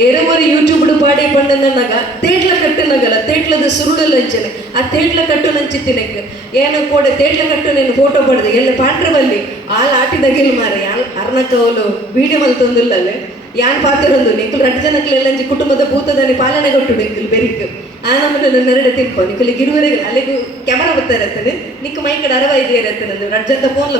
ಎರೆಮರಿ ಯೂಟ್ಯೂಬ್ ಪಾಡಿ ಪಂಡನಗ ತೇಟ್ಲ ಕಟ್ಟನಗಲ್ಲ ತೇಟ್ಲದ ಸುರುಡಲ್ಲ ಅಂಚನೆ ಆ ತೇಟ್ಲ ಕಟ್ಟು ನಂಚಿತ್ತಿನಕ್ಕೆ ಏನು ಕೋಡೆ ತೇಟ್ಲ ಕಟ್ಟು ನೀನು ಫೋಟೋ ಪಡೆದು ಎಲ್ಲ ಪಾಟ್ರಬಲ್ಲಿ ಆಲ್ ಆಟಿದಾಗಿಲ್ ಮಾರೆ ಅರ್ನಕ್ಕ ಅವಳು ವಿಡಿಯೋ ಮಲ್ ತಂದಿಲ್ಲಲ್ಲೇ ಯಾನ್ ಪಾತ್ರೊಂದು ನಿಕ್ಕಲು 2 ಜನಕ್ಲೆಲ್ಲಂಜಿ ಕುಟುಂಬದ ಭೂತದಾನಿ ಪಾಲನೆ ಕೊಟ್ಟು ನಿಕ್ಕಲು ಬೆರಿಕ್ ಆ ನಮ್ಮನ್ನ ನೆರಡೆ ತಿನ್ಪೋ ನಿಕ್ಕಲು ಗಿರುವರೆಗೆ ಅಲ್ಲಿಗೂ ಕ್ಯಾಮರಾ ಬರ್ತಾರೆ ಇರ್ತಾನೆ ನಿಕ್ಕ ಮೈ ಕಡೆ 65 ಇರ್ತಾನೆ 2 ಜನದ ಫೋನ್ಲ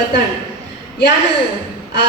ಬರ್ತಾನೆ ಯಾನು ಆ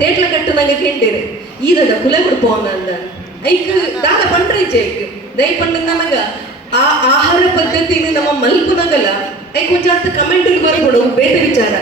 ತೇಟ್ಲ ಕಟ್ಟು ನಂಗೆ ಕೇಂಟೇರು ಈರದ ಕುಲೆ ಬಿಡ್ಪೋನ ಅಂದ ಐಕ್ ದಾದ ಪಂಡ್ರೈಚೆ ಐಕ್ ದೈ ಪಂಡ ನನಗ ಆ ಆಹಾರ ಪದ್ಧತಿನ ನಮ್ಮ ಮಲ್ಪುನಗಲ್ಲ ಐಕ್ ಒಂಜಾತ ಕಮೆಂಟ್ ಬರ್ಬಿಡು ಬೇರೆ ವಿಚಾರ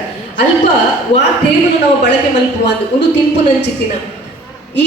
ಅಲ್ಪ ವಾ ತೇವನು ನಾವು ಬಳಕೆ ಮಲ್ಪುವ ಅಂದು ಒಂದು ತಿಂಪು ನಂಚಿತ್ತಿನ ಈ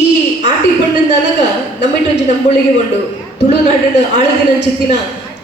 ಆಟಿ ಪಂಡದ ನನಗ ನಮ್ಮಿಟ್ಟೊಂಜಿ ನಂಬೊಳಿಗೆ ಒಂದು ತುಳುನಾಡಿನ ಆಳಗಿನ ಚಿತ್ತಿನ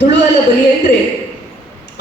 ತುಳುವಲ ಬಲಿ ಅಂದ್ರೆ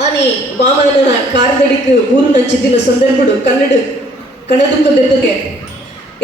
ಆನಿ ವಾಮನನ ಕಾರದಡಿಗೆ ಊರು ನಂಚಿತ್ತಿನ ಸಂದರ್ಭಡು ಕಣದುಂಗದೆದ್ದಗೆ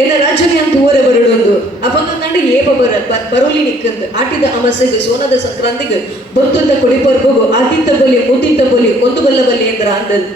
ಎಲ್ಲ ರಾಜ್ಯಕ್ಕೆ ಅಂತ ಊರೇ ಬರಡೊಂದು ಅಪಂಗಂಡ ಏಪ ಬರೋಲಿ ನಿಕ್ಕಂದು ಆಟಿದ ಅಮಾಸೆಗೆ ಸೋನದ ಸಂಕ್ರಾಂತಿಗೆ ಬೊತ್ತೊಂದ ಕೊಡಿಪರ್ಬೋಗು ಆದಿತ್ತ ಬಲಿ ಮುದ್ದಿತ್ತ ಬಲಿ ಒಂದು ಬಲ್ಲ ಬಲಿ ಎಂದ್ರ ಅಂದದ್ದು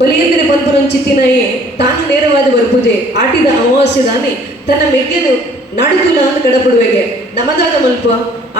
ಬಲಿ ಎಂದರೆ ಪಂಪುರಂ ಚಿತ್ತಿನಯೇ ತಾನು ನೇರವಾದ ಬರ್ಪುಜೆ ಆಟಿದ ಅಮಾವಾಸ್ಯೆ ದಾನೆ ತನ್ನ ಮೆಗ್ಗೆನು ನಾಡುತ್ತುಲ ಅಂತ ಕಡಪಡುವೆಗೆ ನಮದಾದ ಮಲ್ಪ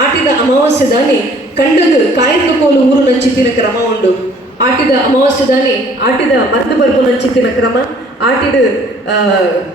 ಆಟಿದ ಅಮಾವಾಸ್ಯೆ ದಾನೆ ಕಂಡಗ ಕಾಯಕ ಕೋಲು ಊರು ನಂಚಿತ್ತಿನ ಕ್ರಮ ಉಂಡು ಆಟಿದ ಅಮಾವಾಸ್ಯೆ ದಾನಿ ಆಟಿದ ಮರ್ದು ಬರ್ಪು ನಂಚಿತ್ತಿನ ಕ್ರಮ ಆಟಿದ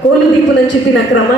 ಕೋಲು ದೀಪು ನಂಚಿತ್ತಿನ ಕ್ರಮ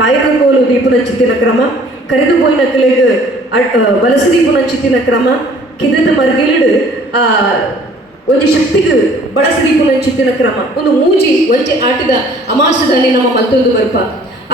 ಕಾಯಕ ಕೋಲು ದೀಪು ನಂಚಿತ್ತಿನ ಕ್ರಮ ಕರೆದು ಪೋಯಿನ ಕಲೆಗೆ ಬಲಸು ದೀಪು ನಂಚಿತ್ತಿನ ಕ್ರಮ ಕಿದದ ಮರ್ಗಿಲಿಡು ಒಂಜಿ ಶಕ್ತಿಗೆ ಬಳಸ ದೀಪು ನಂಚಿತ್ತಿನ ಕ್ರಮ ಒಂದು ಮೂಜಿ ಒಂಜಿ ಆಟಿದ ಅಮಾವಾಸ್ಯೆ ದಾನಿ ನಮ್ಮ ಮತ್ತೊಂದು ಬರ್ಪ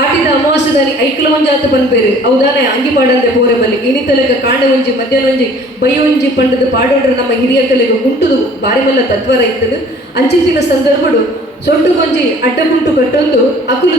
ಆಟಿದ ಅಮಾವಾಸ್ಯೆ ದಾನಿ ಐಕ್ಲ ಒಂಜಾತ ಪನ್ಪೇರು ಅವದಾನೆ ಅಂಗಿ ಪಾಡಂದೆ ಪೋರೆ ಬಲ್ಲಿ ಇನಿತಲೆಗ ಕಾಂಡೆ ಒಂಜಿ ಮಧ್ಯಾಹ್ನ ಒಂಜಿ ಬೈ ಒಂಜಿ ಪಂಡದ ಪಾಡೋಡ್ರೆ ನಮ್ಮ ಹಿರಿಯ ಕಲೆಗೆ ಗುಂಟುದು ಬಾರಿ ಮಲ್ಲ ತತ್ವರ ಇತ್ತದು ಅಂಚಿತ್ತಿನ ಸಂದರ್ಭಡು ಸೊಟ್ಟು ಕೊಂಜಿ ಅಡ್ಡಗುಂಟು ಕಟ್ಟೊಂದು ಅಕುಲು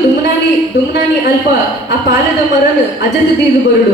ದುಮ್ನಾನಿ ಅಲ್ಪ ಆ ಪಾಲದ ಮರನ ಅಜದ ದೀದು ಬರುಡು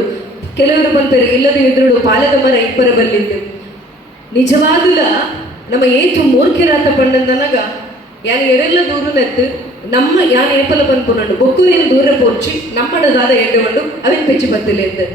ಕೆಲವರು ಪನ್ಪೇರು ಇಲ್ಲದ ಎದುರುಡು ಪಾಲದ ಮರ ಇಬ್ಬರ ಬಲ್ಲಿದ್ದು ನಿಜವಾಗಲ ನಮ್ಮ ಏತು ಮೂರ್ಖಿರಾತ ಪಂಡಂದನಗ ಯಾನ್ ಎರೆಲ್ಲ ದೂರನೆತ್ತು ನಮ್ಮ ಯಾನ್ ಏಪಲ ಪನ್ಪುನಂಡು ಬೊಕ್ಕೂರಿನ ದೂರ ಪೋರ್ಚಿ ನಮ್ಮಡದಾದ ಎಡ್ಡೆವಂಡು ಅವೇನು ಪೆಚ್ಚಿ ಬತ್ತಿಲ್ಲ ಎಂದು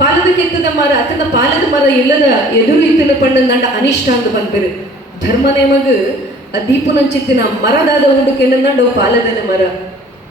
ಪಾಲದ ಕೆತ್ತದ ಮರ ಅತನ ಪಾಲದ ಮರ ಇಲ್ಲದ ಎದುರು ಇತ್ತಿನ ಪಂಡಂದಂಡ ಅನಿಷ್ಟ ಅಂದು ಪನ್ಪೇರು ಧರ್ಮ ನೇಮಗ ಆ ದೀಪುನಂಚಿತ್ತಿನ ಮರದಾದ ಉಂಡು ಕೆಂಡಂದಂಡ ಪಾಲದನ ಮರ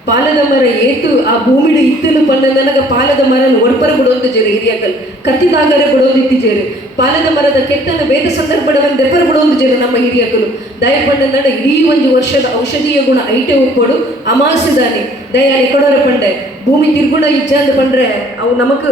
ಪಾಲದ ಮರ ಏತು ಆ ಭೂಮಿಡು ಇತ್ತಲು ಪಂಡ ನನಗ ಪಾಲದ ಮರನ ಒಡ್ಪರ ಬಿಡೋದು ಜೇರು ಹಿರಿಯಕಲ್ ಕತ್ತಿದಾಗರೆ ಬಿಡೋದು ಇತ್ತಿಜೇರು ಪಾಲದ ಮರದ ಕೆತ್ತನ ಬೇದ ಸಂದರ್ಭವನ್ನು ದೆಪ್ಪರ ಬಿಡೋದು ಜೇರು ನಮ್ಮ ಹಿರಿಯಕಲು ದಯ ಪಂಡ ನಡ ಇಡೀ ಒಂದು ವರ್ಷದ ಔಷಧೀಯ ಗುಣ ಐಟೆ ಉಪ್ಪಡು ಅಮಾಸದಾನೆ ದಯಾನೆ ಕೊಡೋರ ಪಂಡೆ ಭೂಮಿ ತಿರ್ಗುಣ ಇಚ್ಛಾಂದು ಪಂಡ್ರೆ ಅವು ನಮಕ್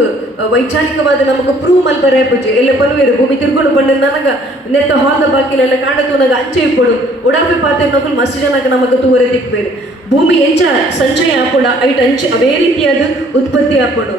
ವೈಚಾರಿಕವಾದ ನಮಕ್ ಪ್ರೂವ್ ಮಲ್ಪರೆ ಪೂಜೆ ಎಲ್ಲ ಪಲ್ವೇರು ಭೂಮಿ ತಿರ್ಗುಣ ಪಂಡ ನನಗ ನೆತ್ತ ಹಾಲ್ದ ಬಾಕಿಲೆಲ್ಲ ಕಾಂಡತು ನನಗ ಅಂಚೆ ಇಪ್ಪಡು ಉಡಾಪೆ ಪಾತೆ ನಕಲ್ ಮಸ್ತ್ ಜನಕ್ಕೆ ನಮಗ ತೂವರೆ ತಿಕ್ಬೇರು ಭೂಮಿ ಎಂಚ ಸಂಚಯ ಹಾಕೋಣ ಐಟ್ ಅಂಚೆ ಅವೇ ರೀತಿಯಾದ ಉತ್ಪತ್ತಿ ಹಾಕೋಣ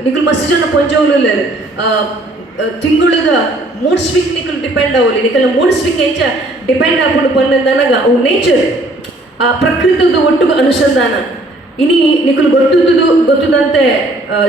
ನಿಕಲ್ ಮಸ್ತ್ ಜನ ಪೊಂಜವಲ್ಲ ತಿಂಗಳದ ಮೂಡ್ ಸ್ವಿಂಗ್ ನಿಕಲ್ ಡಿಪೆಂಡ್ ಆಗೋಲಿ ನಿಕಲ್ ಮೂಡ್ ಸ್ವಿಂಗ್ ಎಂಚ ಡಿಪೆಂಡ್ ಹಾಕೊಂಡು ಪಂಡ ನನಗ ಅವು ನೇಚರ್ ಆ ಪ್ರಕೃತಿದ ಒಟ್ಟು ಅನುಸಂಧಾನ ಇನಿ ನಿಕಲ್ ಗೊತ್ತದಂತೆ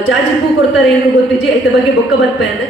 ಜಾಜಿ ಪೂ ಕೊಡ್ತಾರೆ ಹೆಂಗೆ ಗೊತ್ತಿಜಿ ಐತ ಬಗ್ಗೆ ಬೊಕ್ಕ ಬರ್ಪೇನೆ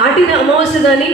ಆಟಿನ ಅಮಾವಾಸ್ಯದಾನಿ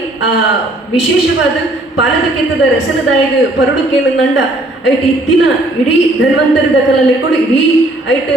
ವಿಶೇಷವಾದ ಪಾಲದ ಕೆತ್ತದ ರಸನದಾಯಕ ಪರುಡುಕೇನು ನಂಡ ಐಟ್ ಇತ್ತಿನ ಇಡೀ ಧನ್ವಂತರಿದ ಕಲಲ್ಲಿ ಕೂಡ ಇಡೀ ಐಟ್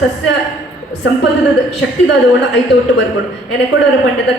ಸಸ್ಯ ಸಂಪದದ ಶಕ್ತಿದಾದವಣ್ಣ ಐತ ಒಟ್ಟು ಬರ್ಬೋದು ಎನೆ ಕೊಡೋರ ಪಂಡದ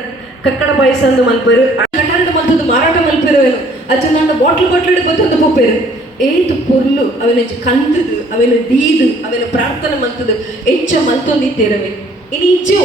ಕಕ್ಕಡ ಪಾಯಸ ಅಂದು ಮಲ್ಪರು ಕಟ್ಟಾಂಡ ಮಲ್ತದ್ದು ಮಾರಾಟ ಮಲ್ಪಿರೋನು ಅಚ್ಚ ನನ್ನ ಬಾಟ್ಲ್ ಬತ್ತೊಂದು ಪೊಪ್ಪೇರು ಏತು ಪೊರ್ಲು ಅವನ ಕಂದದು ಅವನ ದೀದು ಅವನ ಪ್ರಾರ್ಥನೆ ಮಲ್ತದು ಹೆಚ್ಚ ಮಲ್ತೊಂದಿತ್ತೇರವೆ ಇನ್ನು ಇಂಚು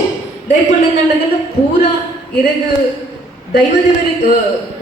ದಯಪಂಡ ನಂಡಗಲ್ಲ ಪೂರ ಇರಗ ದೈವದೇವರಿಗೆ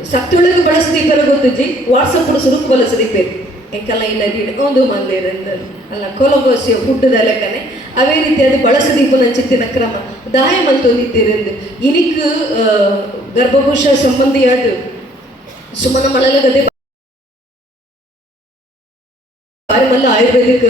ಸತ್ತೊಳಗೆ ಬಳಸದಿಪ್ಪರ ಗೊತ್ತಿಜ್ಜಿ ವಾಟ್ಸಪ್ ಸುರುಕು ಬಳಸದಿಪ್ಪೇರು ಎಂಕಲ್ಲ ಇಲ್ಲ ಒಂದು ಮಂದಿರಂದಲು ಅಲ್ಲ ಕೊಲಗೋಸಿಯ ಫುಡ್ದ ಲೆಕ್ಕನೆ ಅವೇ ರೀತಿ ಅದು ಬಳಸದಿಪ್ಪನ ಚಿತ್ತಿನ ಕ್ರಮ ದಾಯ ಮಲ್ತೊಂದಿತ್ತೇರೆಂದು ಇನಿಕ್ ಗರ್ಭಕೋಶ ಸಂಬಂಧಿಯಾದ ಸುಮನ ಮಳಲಗದೆ ಮಲ್ಲ ಆಯುರ್ವೇದಿಕ್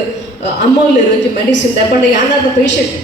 ಅಮ್ಮವ್ಲೇರು ಒಂಜಿ ಮೆಡಿಸಿನ್ ದಯಪಂಡ ಯಾನಾದ ಪೇಷಂಟ್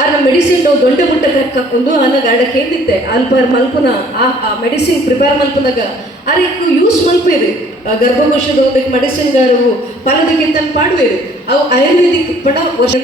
ಆನ ಮೆಡಿಸಿನ್ ದೊಡ್ಡ ಮುಟ್ಟ ಒಂದು ಅನ್ನ ಗಾಡ ಕೇಂದಿತ್ತೆ ಅಲ್ಪರ್ ಮಲ್ಪುನ ಆ ಮೆಡಿಸಿನ್ ಪ್ರಿಪೇರ್ ಮಲ್ಪುನಾಗ ಅದಕ್ಕೆ ಯೂಸ್ ಮಲ್ಪೇರು ಗರ್ಭಕೋಶದ ಒಂದಕ್ಕೆ ಮೆಡಿಸಿನ್ ಗಾರು ಪಲದಕ್ಕಿಂತ ಪಾಡುವೇರು ಅವು ಆಯುರ್ವೇದಿಕ್ ಪಡ ವರ್ಷ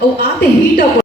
ಅವು ಆತ ಹೀಟ್ ಆಗ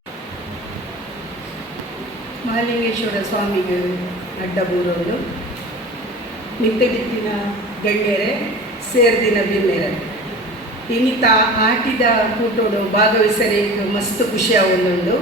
ಮಹಾಲಿಂಗೇಶ್ವರ ಸ್ವಾಮಿಗೆ ಅಡ್ಡಬೂರವರು ನಿತ್ಯದಿತ್ತಿನ ಗಣ್ಯರೇ ಸೇರ್ದಿನ ಬೀಮೇರೆ ಇನ್ನಿತ ಆಟಿದ ಕೂಟೋಡು ಭಾಗವಹಿಸಲಿಕ್ಕೆ ಮಸ್ತ್ ಖುಷಿ ಆಗುಂಡು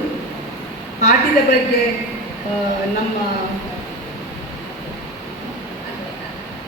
ಆಟಿದ ಬಗ್ಗೆ ನಮ್ಮ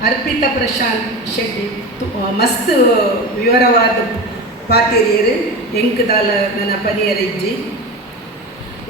ಅರ್ಪಿತಾ ಪ್ರಶಾಂತ್ ಶೆಟ್ಟಿ ಮಸ್ತ್ ವಿವರವಾದ ಪಾತಿರಿಯರು ಎಂಕದಾಲ ನನ್ನ ಪನಿಯರಿಜ್ಜಿ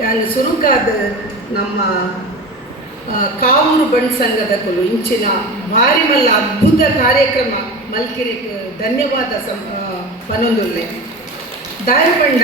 ಯಾನು ಸುರುಕಾದ ನಮ್ಮ ಕಾವೂರು ಬಂಡ್ ಸಂಘದ ಕುಲು ಇಂಚಿನ ಭಾರಿ ಮಲ್ಲ ಅದ್ಭುತ ಕಾರ್ಯಕ್ರಮ ಮಲ್ಕಿರಿಗೆ ಧನ್ಯವಾದ ಪನೊಂದುಲ್ಲೆ ದಾಯಪಂಡ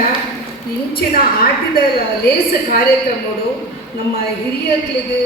ಇಂಚಿನ ಆಟಿದ ಲೇಸ ಕಾರ್ಯಕ್ರಮಗಳು ನಮ್ಮ ಹಿರಿಯಕ್ಲಿಗೆ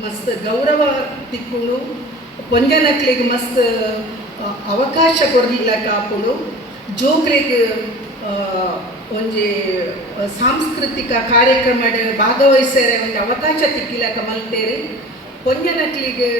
ಮಸ್ತ್ ಗೌರವ ತಿಕ್ಕುಡು ಪೊಂಜನಕ್ಲಿಗೆ ಮಸ್ತ್ ಅವಕಾಶ ಕೊಡ್ಲಿಕ್ಕೆ ಆಪುಡು ಜೋಕ್ಲಿಗೆ ಒಂಜಿ ಸಾಂಸ್ಕೃತಿಕ ಕಾರ್ಯಕ್ರಮ ಭಾಗವಹಿಸರೆ ಒಂದು ಅವಕಾಶ ತಿಕ್ಕಿಲಕ ಮಲ್ತೇರಿ ಪೊಂಜನಕ್ಲಿಗೆ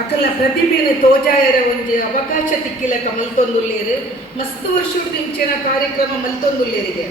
ಅಕಲ ಪ್ರತಿಭೆನ ತೋಜಾಯರ ಒಂಜಿ ಅವಕಾಶ ತಿಕ್ಕಿಲಕ ಮಲ್ತೊಂದುಲ್ಲೇರು ಮಸ್ತ್ ವರ್ಷದ ಇಂಚಿನ ಕಾರ್ಯಕ್ರಮ ಮಲ್ತೊಂದುಲ್ಲೇರಿಗೆ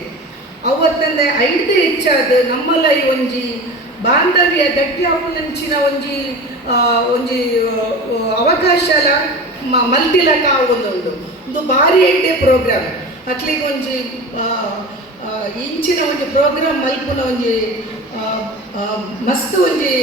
ಅವತ್ತಂದೆ ಐದು ಹೆಚ್ಚಾದ ನಮ್ಮಲ್ಲ ಈ ಒಂಜಿ ಬಾಂಧವ್ಯ ಗಟ್ಟಿಯಾಪುನಂಚಿನ ಒಂಜಿ ಒಂಜಿ ಅವಕಾಶ ಮಲ್ತಿಲಕ ಆವೊಂದುಂಡು ಒಂದು ಭಾರಿ ಎಡ್ಡೆ ಪ್ರೋಗ್ರಾಮ್ ಅಕ್ಲಿಗೆ ಒಂಜಿ ಇಂಚಿನ ಒಂಜಿ ಪ್ರೋಗ್ರಾಮ್ ಮಲ್ಪುನ ಒಂಜಿ ಮಸ್ತ್ ಒಂಜಿ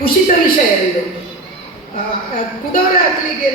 ಖುಷಿತ ವಿಷಯ ಉಂಡು ಕುಡೋರ ಅಕ್ಲಿಗೆ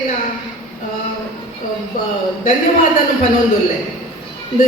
ಧನ್ಯವಾದನು ಪನೊಂದುಲ್ಲೆ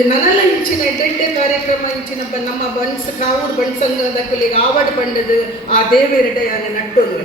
ನನಲ ಇಂಚಿನ ಎಡ್ಡೆ ಕಾರ್ಯಕ್ರಮ ಇಂಚಿನ ನಮ್ಮ ಬನ್ಸ್ ಕಾವೂರು ಬಣ್ ಸಂಘದ ಕಲಿಗೆ ಆವಾಡ್ ಬಂಡದು ಆ ದೇವೇರಡೆಯನ್ನ ನಟ್ಟೊಂದು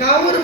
ಕಾವೂರು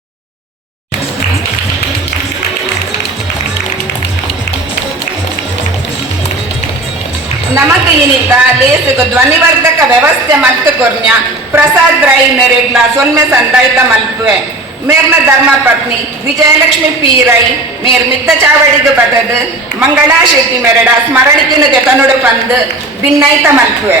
ನಮಕ್ ಇನ್ನಿತ ಲೇಸಿಗೆ ಧ್ವನಿವರ್ಧಕ ವ್ಯವಸ್ಥೆ ಮತ್ತು ಕೊರ್ನ್ಯ ಪ್ರಸಾದ್ ರೈ ಮೇರೆಗ್ಲ ಸೊನ್ಮೆ ಸಂದಾಯಿತ ಮಲ್ಪುವೆ ಮೇರ್ನ ಧರ್ಮ ಪತ್ನಿ ವಿಜಯಲಕ್ಷ್ಮಿ ಪಿ ರೈ ಮೇರ್ ಮಿತ್ತ ಚಾವಡಿಗೆ ಬದದು ಮಂಗಳಾ ಶೆಟ್ಟಿ ಮೆರಡ ಸ್ಮರಣಿಕಿನ ದೆತನುಡು ಪಂದು ಭಿನ್ನೈತ ಮಲ್ಪುವೆ.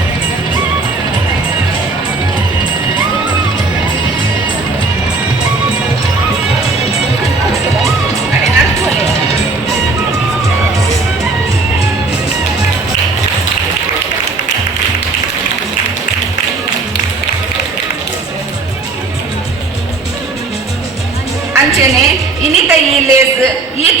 ಅಂಚನೆ ಇನ್ನಿತ ಈ ಲೇಸ್ ಈತ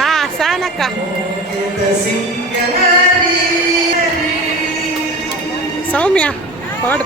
ಹಾ ಸಾನಕ್ಕ ಸೌಮ್ಯ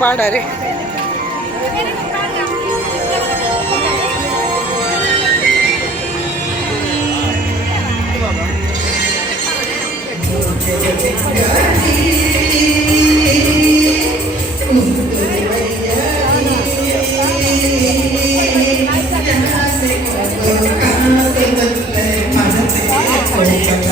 ಪಾಡಾರೆ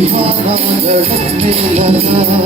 दीवाना धड़कने लगा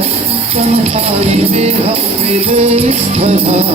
तन्हाई में हम मिले इस तरह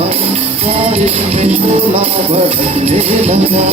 बारिश में शोला भड़कने लगा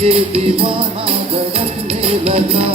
ये दीवाना धड़कने लगा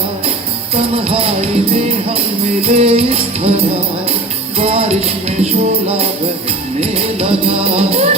तन्हाई में हम मिले इस तरह बारिश में शोला बहने लगा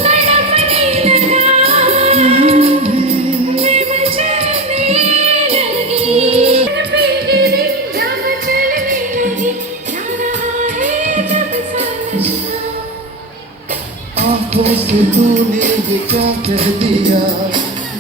से तूने ये क्या कह दिया,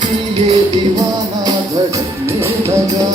दिल ये दीवाना धड़कने लगा।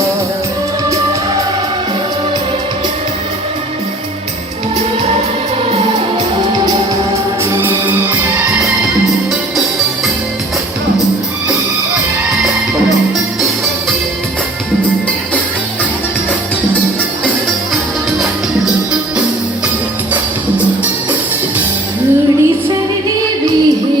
थोड़ी सर्दी भी है,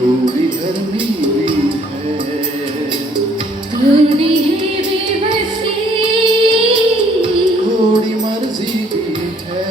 थोड़ी गर्मी भी है, थोड़ी है बेबसी, थोड़ी मर्जी भी है।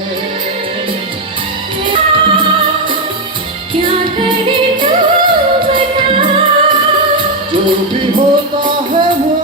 क्या करे तू बता, जो भी होता है वो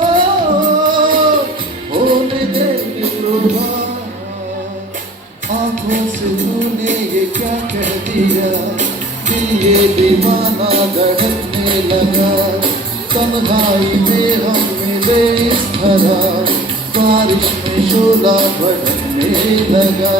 होने दे दिलरुबा। आंखों से तूने ये क्या कह दिया, दिल ये दीवाना धड़कने लगा। तन्हाई में हम मिले इस तरह, बारिश में शोला भड़कने लगा।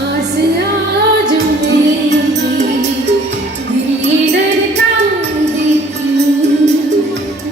आस आज मेरी दिल ये डरता है क्यों,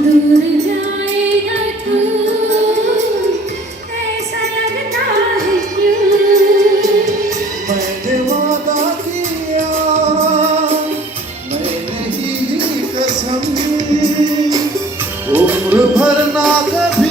दूर जाएगा तू ऐसा लगता है क्यों। मैंने वादा किया, मैंने ही कसम, उम्र भर ना कभी